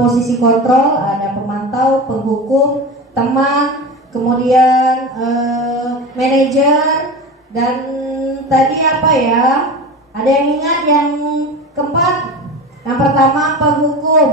posisi kontrol, ada pemantau, penghukum, teman, kemudian manajer, dan tadi apa ya? Ada yang ingat yang keempat? Yang pertama penghukum,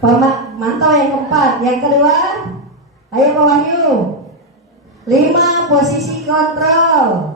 pemantau yang keempat. Yang kedua, ayo Pak Wahyu. 5 posisi kontrol,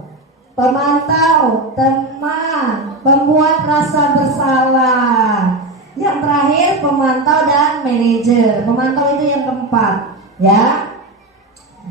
pemantau, teman, pembuat rasa bersalah. Yang terakhir pemantau dan manajer. Pemantau itu yang keempat, ya.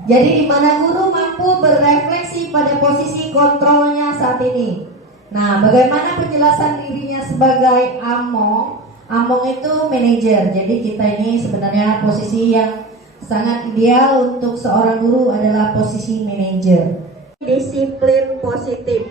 Jadi di mana guru mampu berefleksi pada posisi kontrolnya saat ini. Nah, bagaimana penjelasan dirinya sebagai Among? Among itu manajer. Jadi kita ini sebenarnya posisi yang sangat ideal untuk seorang guru adalah posisi manajer. Disiplin positif.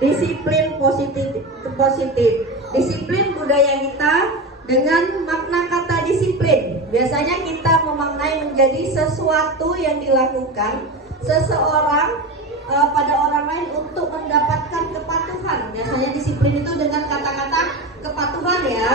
Disiplin positif. Disiplin budaya kita dengan makna kata disiplin. Biasanya kita memaknai menjadi sesuatu yang dilakukan seseorang pada orang lain untuk mendapatkan kepatuhan. Biasanya disiplin itu dengan kata-kata kepatuhan ya.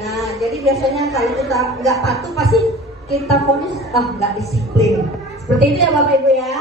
Nah, jadi biasanya kalau kita nggak patuh pasti kita vonis nggak disiplin. Seperti itu ya Bapak Ibu ya.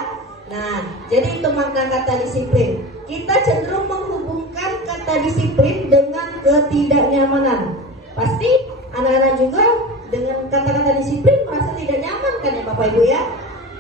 Nah, jadi itu makna kata disiplin. Kita cenderung menghubungkan kata disiplin dengan ketidaknyamanan. Pasti anak-anak juga dengan kata-kata disiplin merasa tidak nyaman kan ya Bapak Ibu ya.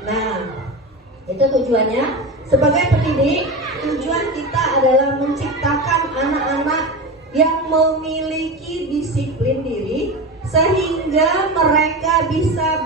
Nah, itu tujuannya. Sebagai pendidik, tujuan kita adalah menciptakan anak-anak yang memiliki disiplin diri sehingga mereka bisa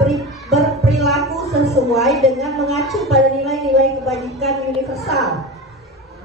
berperilaku sesuai dengan mengacu pada nilai-nilai kebajikan universal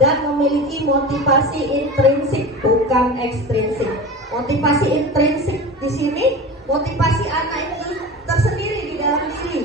dan memiliki motivasi intrinsik bukan ekstrinsik. Motivasi intrinsik di sini motivasi anak itu tersendiri di dalam diri.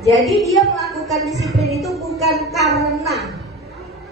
Jadi dia melakukan disiplin itu bukan karena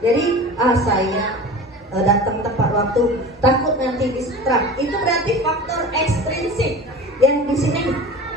jadi saya datang tepat waktu, takut nanti distract. Itu berarti faktor ekstrinsik. Yang di sini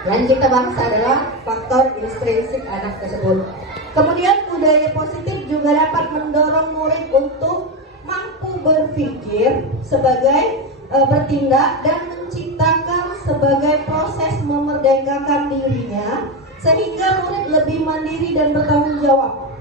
yang kita bahas adalah faktor intrinsik anak tersebut. Kemudian budaya positif juga dapat mendorong murid untuk mampu berpikir sebagai bertindak dan menciptakan sebagai proses memerdekakan dirinya sehingga murid lebih mandiri dan bertanggung jawab.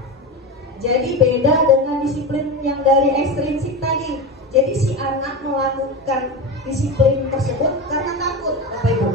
Jadi beda dengan disiplin yang dari ekstrinsik tadi. Jadi si anak melakukan disiplin tersebut karena takut, Bapak Ibu.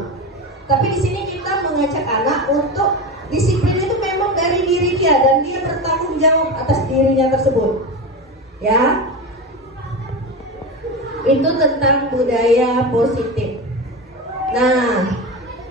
Tapi di sini kita mengajak anak untuk disiplin itu memang dari diri dia dan dia bertanggung jawab atas dirinya tersebut. Ya. Itu tentang budaya positif. Nah,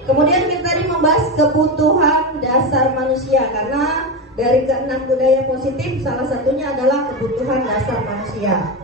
kemudian kita tadi membahas kebutuhan dasar manusia karena dari keenam budaya positif salah satunya adalah kebutuhan dasar manusia.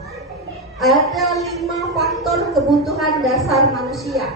Ada 5 faktor kebutuhan dasar manusia.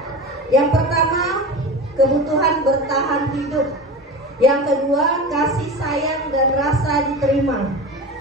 Yang pertama, kebutuhan bertahan hidup. Yang kedua, kasih sayang dan rasa diterima.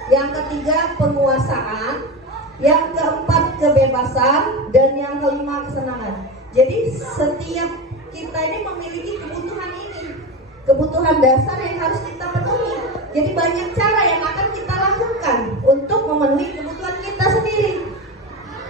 Yang ketiga, penguasaan. Yang keempat, kebebasan. Dan yang kelima, kesenangan. Jadi setiap kita ini memiliki kebutuhan ini, kebutuhan dasar yang harus kita penuhi. Jadi banyak cara yang akan kita lakukan untuk memenuhi kebutuhan kita sendiri.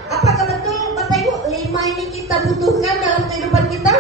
Apakah betul Bapak Ibu 5 ini kita butuhkan dalam kehidupan kita?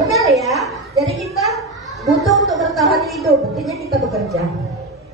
Benar ya. Jadi kita butuh untuk bertahan hidup, artinya kita bekerja.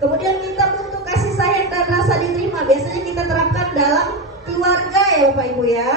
Kemudian kita butuh kasih sayang dan rasa diterima. Biasanya kita terapkan dalam keluarga ya Bapak Ibu ya.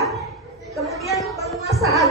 Kemudian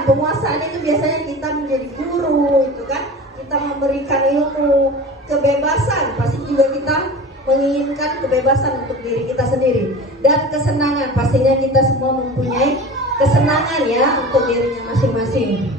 penguasaan itu biasanya kita menjadi guru, itu kan kita memberikan ilmu. Kebebasan pasti juga kita menginginkan kebebasan untuk diri kita sendiri. Dan kesenangan pastinya kita semua mempunyai kesenangan ya untuk dirinya masing-masing.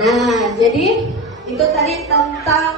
Nah, jadi itu tadi tentang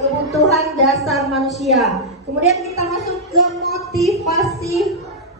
kebutuhan dasar manusia. Kemudian kita masuk ke motivasi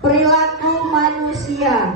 perilaku manusia.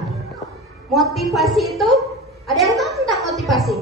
Motivasi itu, ada yang tahu tentang motivasi?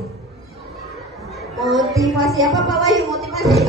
Motivasi apa Pak Wahyu? Motivasi?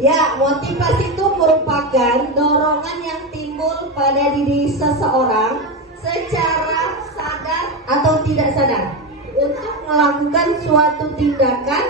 Ya, motivasi itu merupakan dorongan yang timbul pada diri seseorang secara sadar atau tidak sadar untuk melakukan suatu tindakan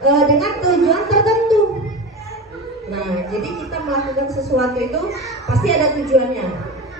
dengan tujuan tertentu. Nah, jadi kita melakukan sesuatu itu pasti ada tujuannya.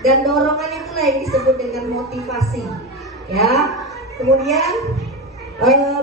Dan dorongan itulah yang disebut dengan motivasi. Ya. Kemudian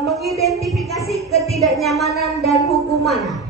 mengidentifikasi ketidaknyamanan dan hukuman.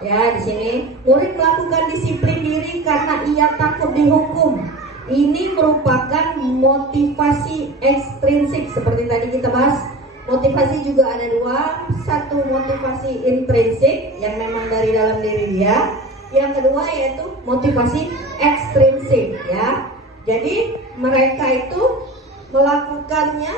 Ya, di sini murid melakukan disiplin diri karena ia takut dihukum. Ini merupakan motivasi ekstrinsik seperti tadi kita bahas. Motivasi juga ada 2. Satu motivasi intrinsik yang memang dari dalam diri dia. Yang kedua yaitu motivasi ekstrinsik ya. Jadi mereka itu melakukannya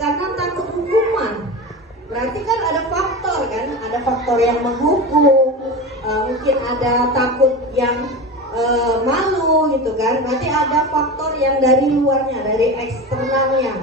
karena takut hukuman. Berarti kan ada faktor kan, ada faktor yang menghukum, mungkin ada takut yang malu gitu kan. Berarti ada faktor yang dari luarnya, dari eksternalnya.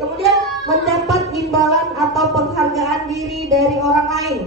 Kemudian mendapat imbalan atau penghargaan diri dari orang lain.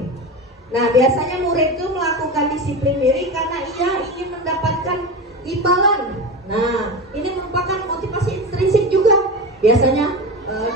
Nah, biasanya murid itu melakukan disiplin diri karena ia ingin mendapatkan imbalan. Nah, ini merupakan motivasi intrinsik juga. Biasanya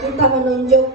kita menunjuk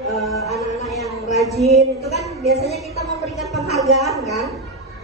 anak-anak yang rajin, itu kan biasanya kita memberikan penghargaan kan.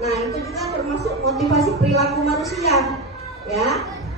Nah, itu juga termasuk motivasi perilaku manusia ya,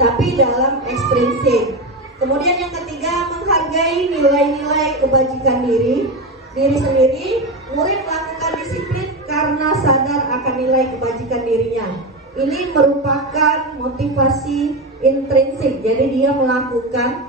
tapi dalam ekstrinsik. Kemudian yang ketiga, menghargai nilai-nilai kebajikan diri sendiri. Murid melakukan disiplin karena sadar akan nilai kebajikan dirinya. Ini merupakan motivasi intrinsik. Jadi dia melakukan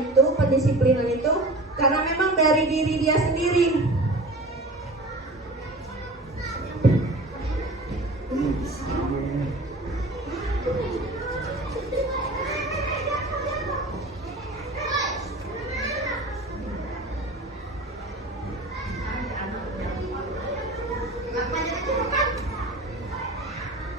itu, pendisiplinan itu karena memang dari diri dia sendiri.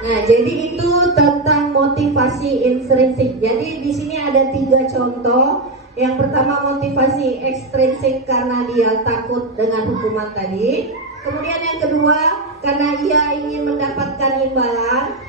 Nah, jadi itu tentang motivasi intrinsik. Jadi di sini ada 3 contoh. Yang pertama motivasi ekstrinsik karena dia takut dengan hukuman tadi. Kemudian yang kedua karena ia ingin mendapatkan imbalan.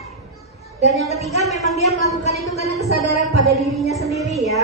Dan yang ketiga memang dia melakukan itu karena kesadaran pada dirinya sendiri ya.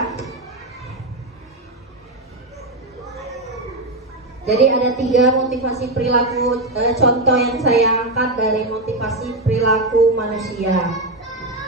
Jadi ada 3 motivasi perilaku, contoh yang saya angkat dari motivasi perilaku manusia.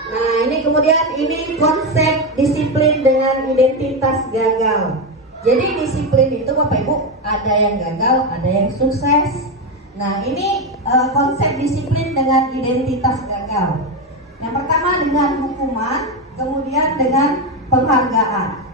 Nah, ini kemudian ini konsep disiplin dengan identitas gagal. Jadi disiplin itu Bapak Ibu ada yang gagal, ada yang sukses. Nah, ini konsep disiplin dengan identitas gagal. Yang pertama dengan hukuman, kemudian dengan penghargaan.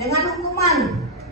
Dengan hukuman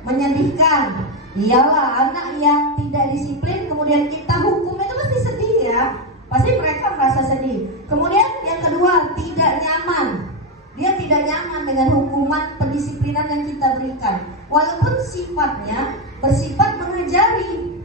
menyedihkan. Iyalah anak yang tidak disiplin kemudian kita hukum itu pasti sedih ya. Pasti mereka merasa sedih. Kemudian yang kedua tidak nyaman. Dia tidak nyaman dengan hukuman pendisiplinan yang kita berikan. Walaupun sifatnya bersifat mengajari.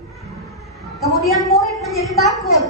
Kemudian murid menjadi takut.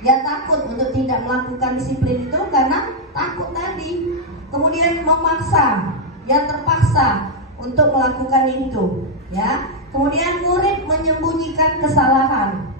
Dia takut untuk tidak melakukan disiplin itu karena takut tadi. Kemudian memaksa. Dia terpaksa untuk melakukan itu. Ya. Kemudian murid menyembunyikan kesalahan.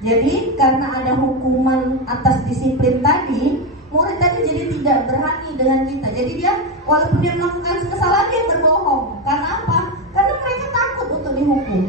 Jadi karena ada hukuman atas disiplin tadi, murid tadi jadi tidak berani dengan kita. Jadi dia walaupun dia melakukan kesalahan dia berbohong. Karena apa? Karena mereka takut untuk dihukum.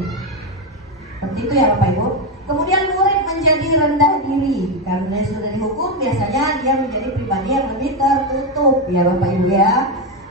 Seperti itu ya Bapak Ibu. Kemudian murid menjadi rendah diri. Karena dia sudah dihukum, biasanya dia menjadi pribadi yang lebih tertutup ya Bapak Ibu ya.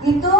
Itu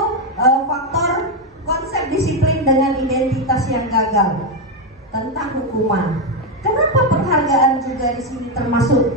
faktor konsep disiplin dengan identitas yang gagal tentang hukuman. Kenapa penghargaan juga di sini termasuk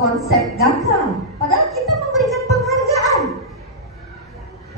konsep gagal? Padahal kita memberikan penghargaan,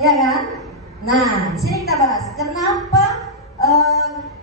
ya kan? Nah, di sini kita bahas kenapa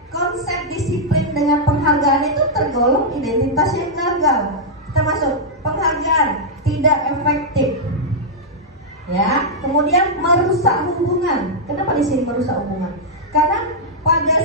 konsep disiplin dengan penghargaan itu tergolong identitas yang gagal. Kita masuk penghargaan tidak efektif, ya. Kemudian merusak hubungan. Kenapa di sini merusak hubungan? Karena pada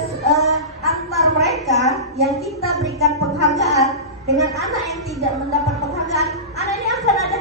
antar mereka yang kita berikan penghargaan dengan anak yang tidak mendapat penghargaan, anak ini akan ada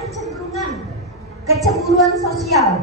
kecemburuan sosial.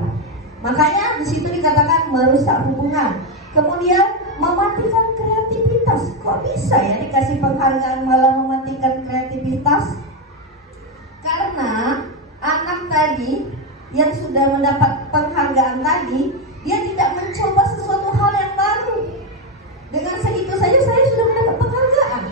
Makanya di situ dikatakan merusak hubungan. Kemudian mematikan kreativitas. Kok bisa ya dikasih penghargaan malah mematikan kreativitas? Karena anak tadi yang sudah mendapat penghargaan tadi, dia tidak mencoba sesuatu hal yang baru. Dengan segitu saja saya sudah mendapat penghargaan.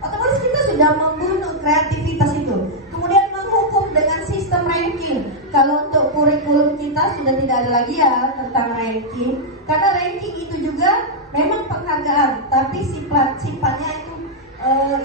Otomatis kita sudah membunuh kreativitas itu. Kemudian menghukum dengan sistem ranking. Kalau untuk kurikulum kita sudah tidak ada lagi ya tentang ranking. Karena ranking itu juga memang penghargaan, tapi sifatnya itu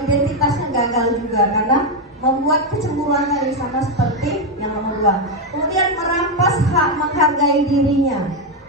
identitasnya gagal juga karena membuat kecemburuan tadi sama seperti yang nomor 2. Kemudian merampas hak menghargai dirinya.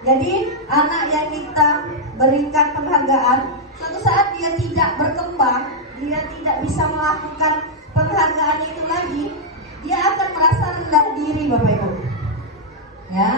Jadi anak yang kita berikan penghargaan, suatu saat dia tidak berkembang, dia tidak bisa melakukan penghargaan itu lagi, dia akan merasa rendah diri Bapak Ibu. Ya,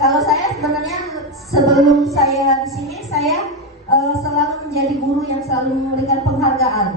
kalau saya sebenarnya sebelum saya di sini saya selalu menjadi guru yang selalu memberikan penghargaan.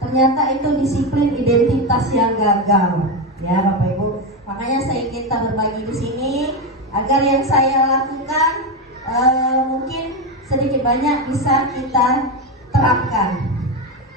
Ternyata itu disiplin identitas yang gagal, ya Bapak Ibu. Makanya saya ingin kita berbagi di sini agar yang saya lakukan mungkin sedikit banyak bisa kita terapkan.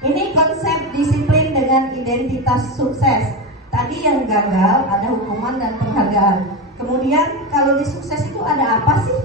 Ini konsep disiplin dengan identitas sukses. Tadi yang gagal ada hukuman dan penghargaan. Kemudian kalau di sukses itu ada apa sih?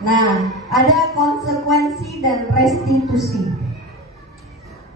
Nah, ada konsekuensi dan restitusi.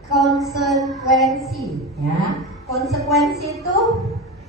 Konsekuensi, ya. Konsekuensi itu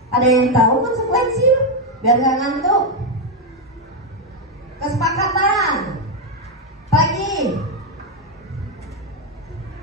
ada yang tahu konsekuensi? Biar nggak ngantuk. Kesepakatan. Pagi.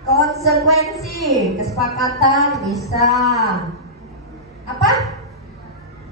Konsekuensi, kesepakatan bisa. Apa?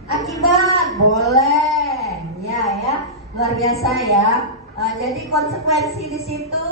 Akibat, boleh. Ya, luar biasa ya. Jadi konsekuensi di situ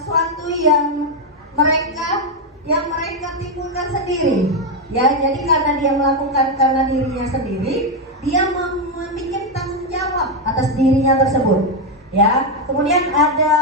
suatu yang mereka timbulkan sendiri. Ya, jadi karena dia melakukan karena dirinya sendiri, dia membuat tanggung jawab atas dirinya tersebut. Ya, kemudian ada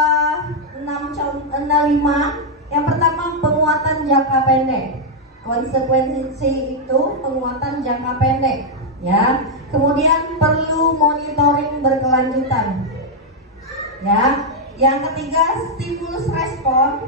5. Yang pertama penguatan jangka pendek. Konsekuensi itu penguatan jangka pendek. Ya, kemudian perlu monitoring berkelanjutan. Ya, yang ketiga stimulus respon.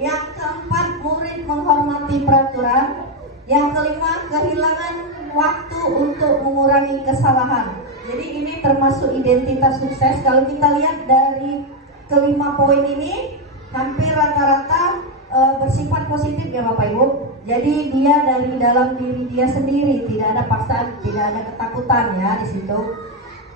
Yang keempat murid menghormati peraturan. Yang kelima kehilangan waktu untuk mengurangi kesalahan. Jadi ini termasuk identitas sukses. Kalau kita lihat dari kelima poin ini, hampir rata-rata bersifat positif ya Bapak Ibu. Jadi dia dari dalam diri dia sendiri, tidak ada paksaan, tidak ada ketakutan ya di situ.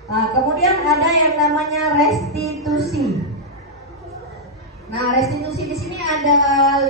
Nah, kemudian ada yang namanya restitusi. Nah, restitusi di sini ada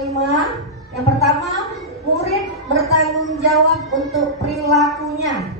5. Yang pertama, murid bertanggung jawab untuk perilakunya.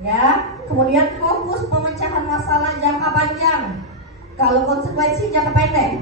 Ya, kemudian fokus pemecahan masalah jangka panjang. Kalau konsekuensi jangka pendek.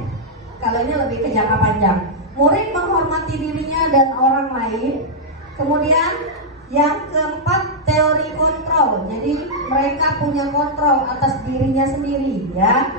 Kalau ini lebih ke jangka panjang. Murid menghormati dirinya dan orang lain. Kemudian yang keempat, teori kontrol. Jadi mereka punya kontrol atas dirinya sendiri ya.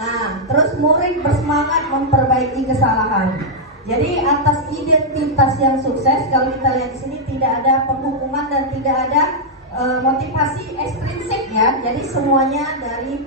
Nah, terus murid bersemangat memperbaiki kesalahan. Jadi atas identitas yang sukses, kalau kita lihat di sini tidak ada penghukuman dan tidak ada motivasi ekstrinsik ya. Jadi semuanya dari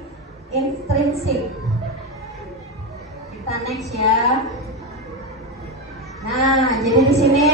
intrinsik. Kita next ya. Nah, jadi di sini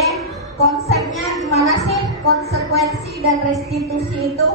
konsepnya gimana sih konsekuensi dan restitusi itu?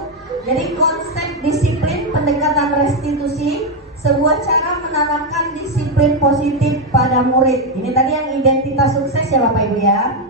Jadi konsep disiplin pendekatan restitusi, sebuah cara menanamkan disiplin positif pada murid. Ini tadi yang identitas sukses ya Bapak Ibu ya.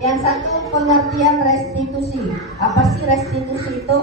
Yang satu, pengertian restitusi. Apa sih restitusi itu?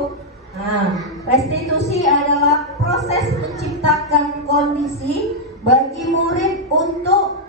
Nah, restitusi adalah proses menciptakan kondisi bagi murid untuk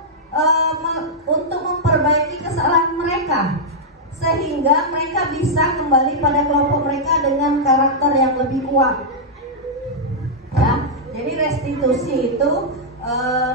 memperbaiki kesalahan mereka, sehingga mereka bisa kembali pada kelompok mereka dengan karakter yang lebih kuat. Ya, jadi restitusi itu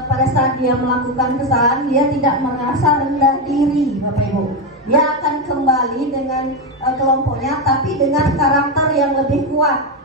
pada saat dia melakukan kesalahan, dia tidak merasa rendah diri, Bapak Ibu. Dia akan kembali dengan kelompoknya, tapi dengan karakter yang lebih kuat.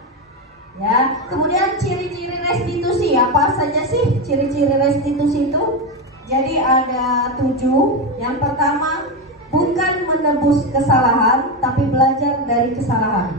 Ya, kemudian ciri-ciri restitusi apa saja sih ciri-ciri restitusi itu? Jadi ada 7. Yang pertama, bukan menebus kesalahan, tapi belajar dari kesalahan.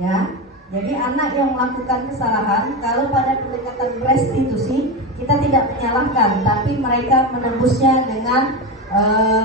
Ya, jadi anak yang melakukan kesalahan, kalau pada pendekatan restitusi, kita tidak menyalahkan, tapi mereka menebusnya dengan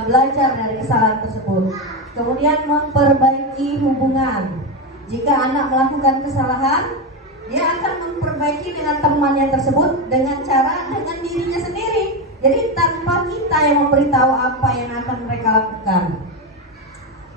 belajar dari kesalahan tersebut. Kemudian memperbaiki hubungan. Jika anak melakukan kesalahan, dia akan memperbaiki dengan temannya tersebut dengan cara dengan dirinya sendiri. Jadi tanpa kita yang memberitahu apa yang akan mereka lakukan.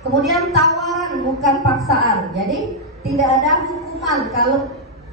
Kemudian tawaran bukan paksaan. Jadi tidak ada hukuman.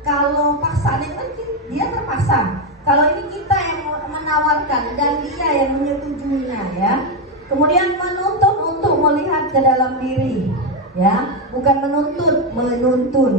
Kalau paksaan itu kan dia terpaksa. Kalau ini kita yang menawarkan dan dia yang menyetujuinya ya. Kemudian menuntut untuk melihat ke dalam diri ya, bukan menuntun.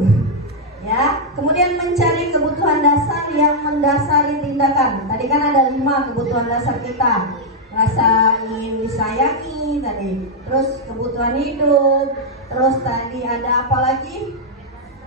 Ya, kemudian mencari kebutuhan dasar yang mendasari tindakan. Tadi kan ada 5 kebutuhan dasar kita. Rasa ingin disayangi tadi, terus kebutuhan hidup, terus tadi ada apa lagi?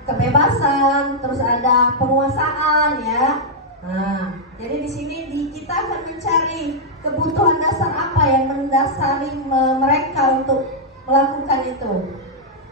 Kebebasan, terus ada penguasaan ya. Nah, jadi di sini kita akan mencari kebutuhan dasar apa yang mendasari mereka untuk melakukan itu.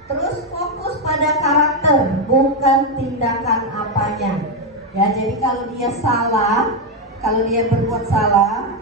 Terus fokus pada karakter, bukan tindakan apanya. Ya, jadi kalau dia salah, kalau dia berbuat salah,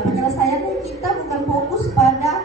penyelesaiannya kita bukan fokus pada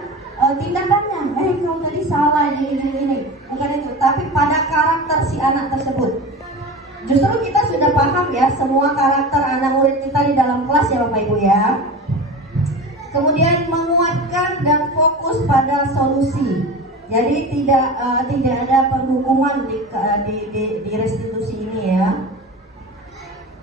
tindakannya. Kau tadi salah ini, bukan itu, tapi pada karakter si anak tersebut. Justru kita sudah paham ya semua karakter anak murid kita di dalam kelas ya Bapak Ibu ya. Kemudian menguatkan dan fokus pada solusi. Jadi tidak ada penghukuman di restitusi ini ya.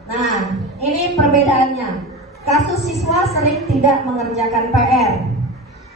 Nah, ini perbedaannya. Kasus siswa sering tidak mengerjakan PR.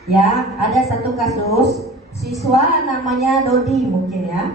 Ya, ada satu kasus siswa namanya Dodi mungkin ya.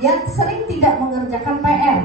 Dia sering tidak mengerjakan PR.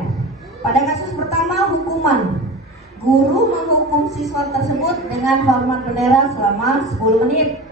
Pada kasus pertama hukuman. Guru menghukum siswa tersebut dengan hormat bendera selama 10 menit.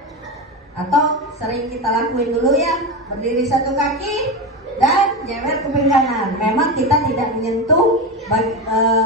Atau sering kita lakuin dulu ya, berdiri satu kaki dan jewer kuping kanan. Memang kita tidak menyentuh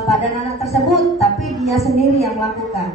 badan anak tersebut, tapi dia sendiri yang melakukan.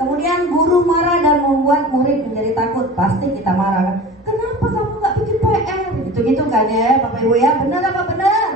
Kemudian guru marah dan membuat murid menjadi takut. Pasti kita marah. Kenapa kamu nggak bikin PR? Gitu-gitu kan ya Bapak Ibu ya. Benar apa benar?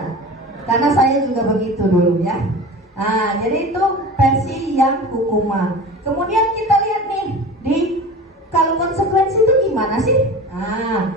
Karena saya juga begitu dulu ya. Nah, jadi itu versi yang hukuman. Kemudian kita lihat nih kalau konsekuensi itu gimana sih? Nah,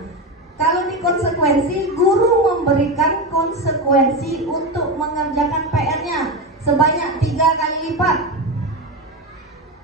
kalau di konsekuensi, guru memberikan konsekuensi untuk mengerjakan PR-nya sebanyak 3 kali lipat.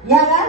Ya kan?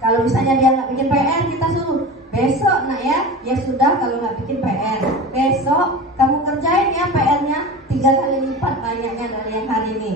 Kalau misalnya dia nggak bikin PR, kita suruh besok nak ya, ya sudah kalau nggak bikin PR, besok kamu kerjain ya PR-nya 3 kali lipat banyaknya dari yang hari ini.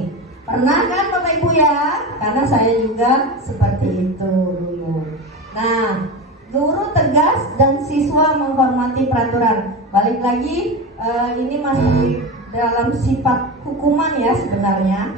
Pernah kan Bapak Ibu ya? Karena saya juga seperti itu dulu. Nah, guru tegas dan siswa menghormati peraturan. Balik lagi, ini masih dalam sifat hukuman ya sebenarnya.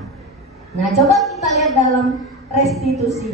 Nah, coba kita lihat dalam restitusi.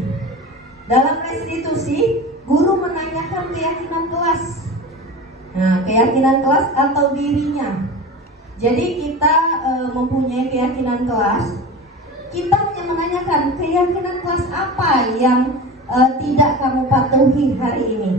Dalam restitusi, guru menanyakan keyakinan kelas. Nah, keyakinan kelas atau dirinya. Jadi kita mempunyai keyakinan kelas. Kita hanya menanyakan keyakinan kelas apa yang tidak kamu patuhi hari ini.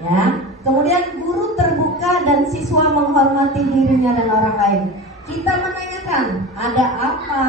Ya. Kemudian guru terbuka dan siswa menghormati dirinya dan orang lain. Kita menanyakan ada apa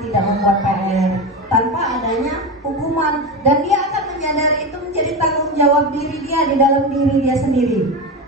tidak membuat PR tanpa adanya hukuman, dan dia akan menyadari itu menjadi tanggung jawab diri dia di dalam diri dia sendiri.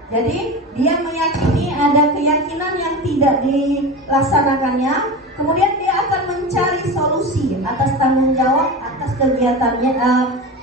Jadi dia meyakini ada keyakinan yang tidak dilaksanakannya, kemudian dia akan mencari solusi atas tanggung jawab atas kegiatannya,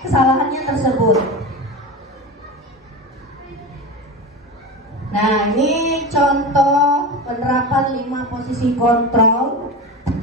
kesalahannya tersebut. Nah, ini contoh penerapan 5 posisi kontrol.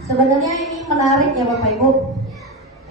Sebenarnya ini menarik ya Bapak Ibu.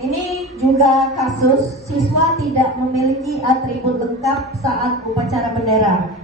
Ini juga kasus siswa tidak memiliki atribut lengkap saat upacara bendera.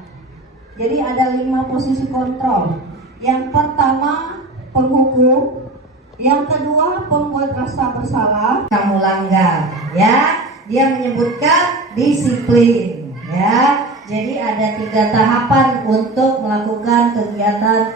Jadi ada 5 posisi kontrol. Yang pertama penghukum, yang kedua pembuat rasa bersalah, kamu langgar, ya. Dia menyebutkan disiplin, ya. Jadi ada 3 tahapan untuk melakukan kegiatan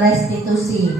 restitusi.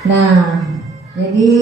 Nah, jadi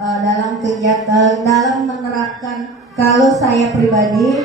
dalam kegiatan, dalam menerapkan, kalau saya pribadi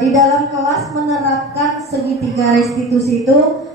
di dalam kelas menerapkan segitiga restitusi itu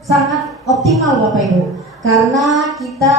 sangat optimal Bapak Ibu, karena kita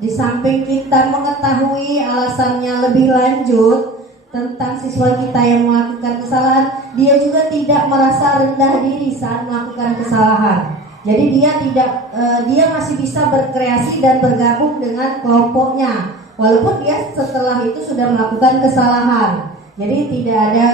di samping kita mengetahui alasannya lebih lanjut tentang siswa kita yang melakukan kesalahan, dia juga tidak merasa rendah diri saat melakukan kesalahan. Jadi dia masih bisa berkreasi dan bergabung dengan kelompoknya, walaupun dia setelah itu sudah melakukan kesalahan. Jadi tidak ada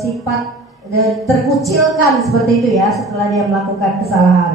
sifat terkucilkan seperti itu ya setelah dia melakukan kesalahan.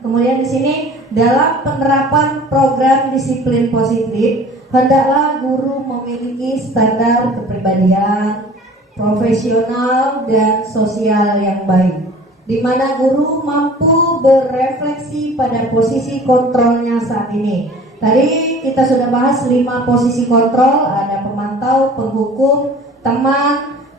Kemudian di sini dalam penerapan program disiplin positif, hendaklah guru memiliki standar kepribadian, profesional dan sosial yang baik, di mana guru mampu berefleksi pada posisi kontrolnya saat ini. Tadi kita sudah bahas 5 posisi kontrol, ada pemantau, penghukum, teman,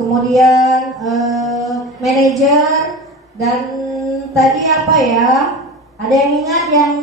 kemudian manajer, dan tadi apa ya? Ada yang ingat yang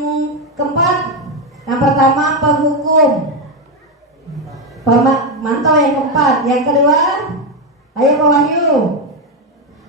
keempat? Yang pertama penghukum, pemantau yang keempat. Yang kedua, ayo Pak Wahyu.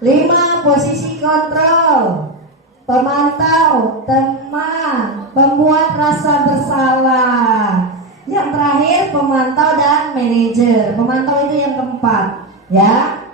5 posisi kontrol, pemantau, teman, pembuat rasa bersalah. Yang terakhir pemantau dan manajer. Pemantau itu yang keempat, ya.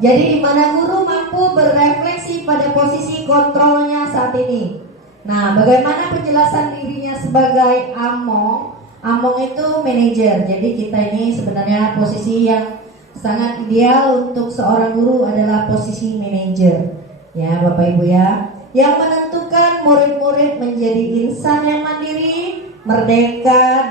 Jadi di mana guru mampu berefleksi pada posisi kontrolnya saat ini. Nah, bagaimana penjelasan dirinya sebagai Among? Among itu manajer. Jadi kita ini sebenarnya posisi yang sangat ideal untuk seorang guru adalah posisi manajer. Ya, Bapak Ibu ya. Yang menentukan murid-murid menjadi insan yang mandiri, merdeka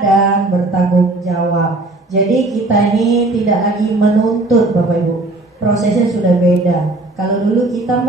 dan bertanggung jawab. Jadi kita ini tidak lagi menuntut Bapak Ibu. Prosesnya sudah beda. Kalau dulu kita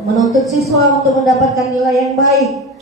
menuntut siswa untuk mendapatkan nilai yang baik,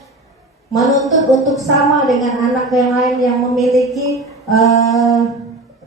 menuntut untuk sama dengan anak yang lain yang memiliki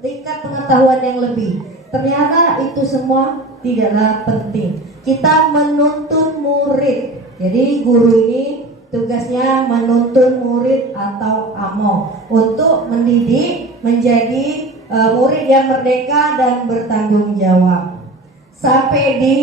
tingkat pengetahuan yang lebih. Ternyata itu semua tidaklah penting. Kita menuntun murid. Jadi guru ini tugasnya menuntun murid atau among untuk mendidik menjadi murid yang merdeka dan bertanggung jawab. Sampai di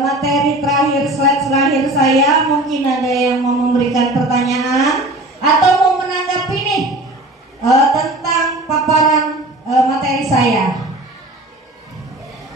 materi terakhir, slide terakhir saya, mungkin ada yang mau memberikan pertanyaan atau mau menanggapi nih tentang paparan materi saya.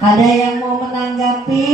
Ada yang mau menanggapi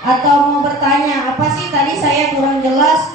atau mau bertanya, apa sih tadi saya kurang jelas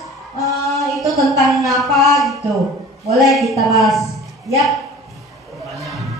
itu tentang apa gitu. Boleh kita bahas. Ya.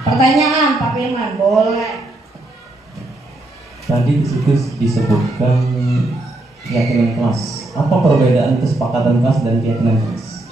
Pertanyaan Pak Firman, boleh. Tadi di situ disebutkan keyakinan kelas. Apa perbedaan kesepakatan kelas dan keyakinan kelas?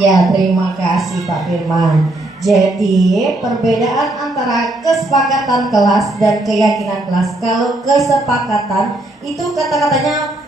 Iya, terima kasih Pak Firman. Jadi perbedaan antara kesepakatan kelas dan keyakinan kelas. Kalau kesepakatan itu kata-katanya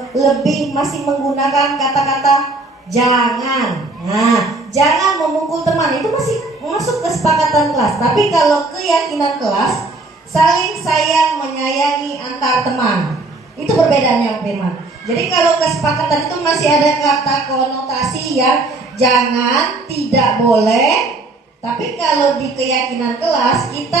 lebih masih menggunakan kata-kata jangan. Nah, jangan memukul teman itu masih masuk kesepakatan kelas. Tapi kalau keyakinan kelas, saling sayang menyayangi antar teman. Itu perbedaannya Pak Firman. Jadi kalau kesepakatan itu masih ada kata konotasi yang jangan, tidak boleh. Tapi kalau di keyakinan kelas kita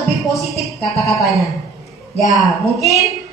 lebih positif kata-katanya. Ya mungkin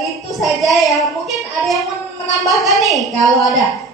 itu saja ya. Mungkin ada yang menambahkan nih. Kalau ada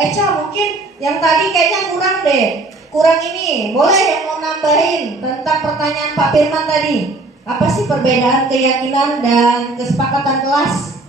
Echa mungkin yang tadi kayaknya kurang deh. Kurang ini. Boleh yang mau nambahin tentang pertanyaan Pak Firman tadi. Apa sih perbedaan keyakinan dan kesepakatan kelas?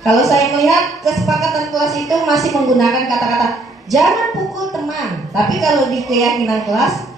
Kalau saya melihat kesepakatan kelas itu masih menggunakan kata-kata jangan pukul teman. Tapi kalau di keyakinan kelas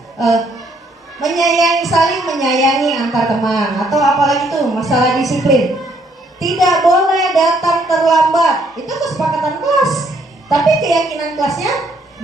menyayangi, saling menyayangi antar teman. Atau apalagi itu masalah disiplin. Tidak boleh datang terlambat. Itu kesepakatan kelas. Tapi keyakinan kelasnya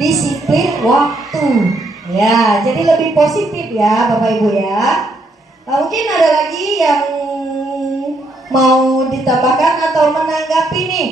disiplin waktu. Ya, jadi lebih positif ya Bapak Ibu ya. Mungkin ada lagi yang mau ditambahkan atau menanggapi nih.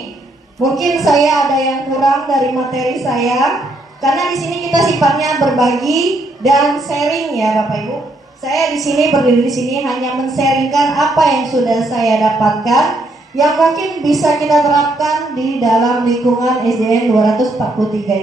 Mungkin saya ada yang kurang dari materi saya, karena di sini kita sifatnya berbagi dan sharing ya Bapak Ibu. Saya di sini berdiri di sini hanya men-sharingkan apa yang sudah saya dapatkan, yang mungkin bisa kita terapkan di dalam lingkungan SDN 243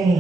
ini.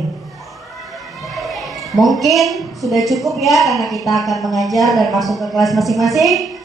Mungkin sudah cukup ya, karena kita akan mengajar dan masuk ke kelas masing-masing.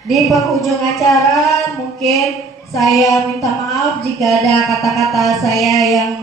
Di penghujung acara mungkin saya minta maaf jika ada kata-kata saya yang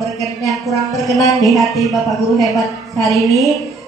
kurang berkenan di hati Bapak Guru hebat hari ini.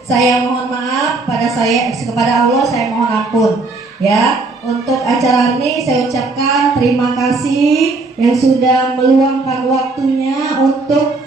Saya mohon maaf kepada Allah, saya mohon ampun. Ya, untuk acara ini saya ucapkan terima kasih yang sudah meluangkan waktunya untuk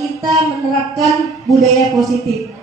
kita menerapkan budaya positif.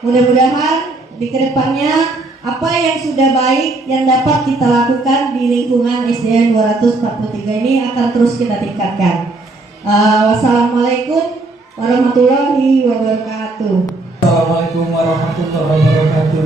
Mudah-mudahan di kedepannya apa yang sudah baik yang dapat kita lakukan di lingkungan SDN 243 ini akan terus kita tingkatkan. Wassalamualaikum warahmatullahi wabarakatuh. Assalamualaikum warahmatullahi wabarakatuh.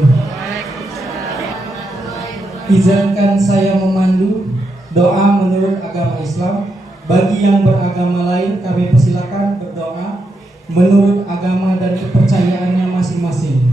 Izinkan saya memandu doa menurut agama Islam. Bagi yang beragama lain kami persilakan berdoa menurut agama dan kepercayaannya masing-masing.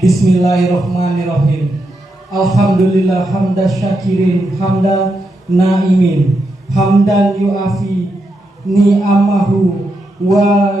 Bismillahirrahmanirrahim. Alhamdulillah hamda syakirin hamda naimin hamdan yu'afi ni'amahu wa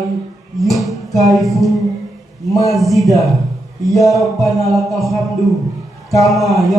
yukaifu mazida. Ya Rabbana lakal hamdu kama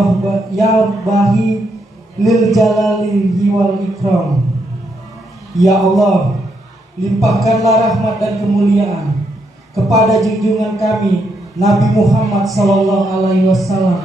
yahbahi lil jalalihi wal ikram. Ya Allah, limpahkanlah rahmat dan kemuliaan kepada junjungan kami Nabi Muhammad sallallahu alaihi wasallam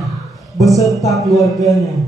beserta keluarganya.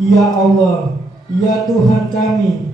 Ya Allah, ya Tuhan kami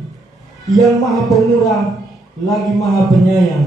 yang Maha Pemurah lagi Maha Penyayang.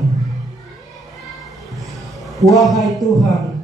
Wahai Tuhan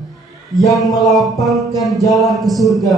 yang melapangkan jalan ke surga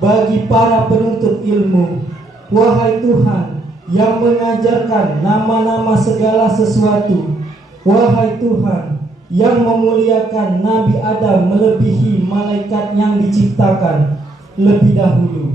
bagi para penuntut ilmu. Wahai Tuhan yang mengajarkan nama-nama segala sesuatu. Wahai Tuhan yang memuliakan Nabi Adam melebihi malaikat yang diciptakan lebih dahulu.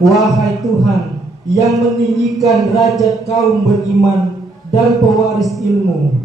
Wahai Tuhan yang meninggikan derajat kaum beriman dan pewaris ilmu,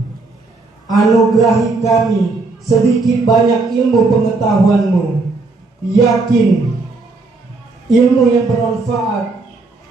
anugerahi kami sedikit banyak ilmu pengetahuan-Mu, yakin ilmu yang bermanfaat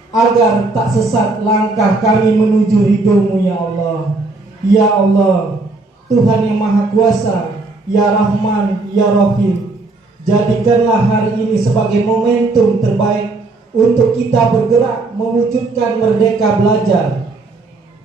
agar tak sesat langkah kami menuju ridho-Mu ya Allah. Ya Allah, Tuhan yang Maha Kuasa, Ya Rahman, Ya Rahim, jadikanlah hari ini sebagai momentum terbaik untuk kita bergerak mewujudkan merdeka belajar,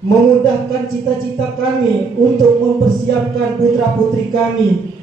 memudahkan cita-cita kami untuk mempersiapkan putra-putri kami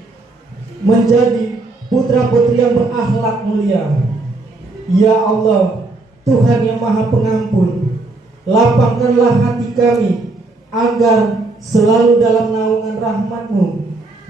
menjadi putra-putri yang berakhlak mulia. Ya Allah, Tuhan yang Maha Pengampun, lapangkanlah hati kami agar selalu dalam naungan rahmat-Mu,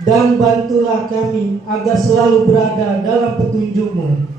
dan bantulah kami agar selalu berada dalam petunjuk-Mu.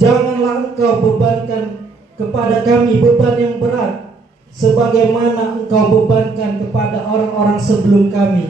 Janganlah Engkau bebankan kepada kami beban yang berat, sebagaimana Engkau bebankan kepada orang-orang sebelum kami.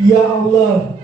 Ya Allah,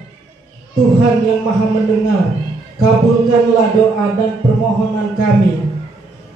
Tuhan yang maha mendengar, kabulkanlah doa dan permohonan kami.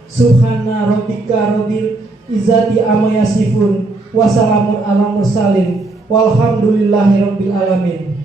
Subhana rabbika rabbil izzati amma yasifun, wassalamun ala mursalin, walhamdulillahi rabbil alamin.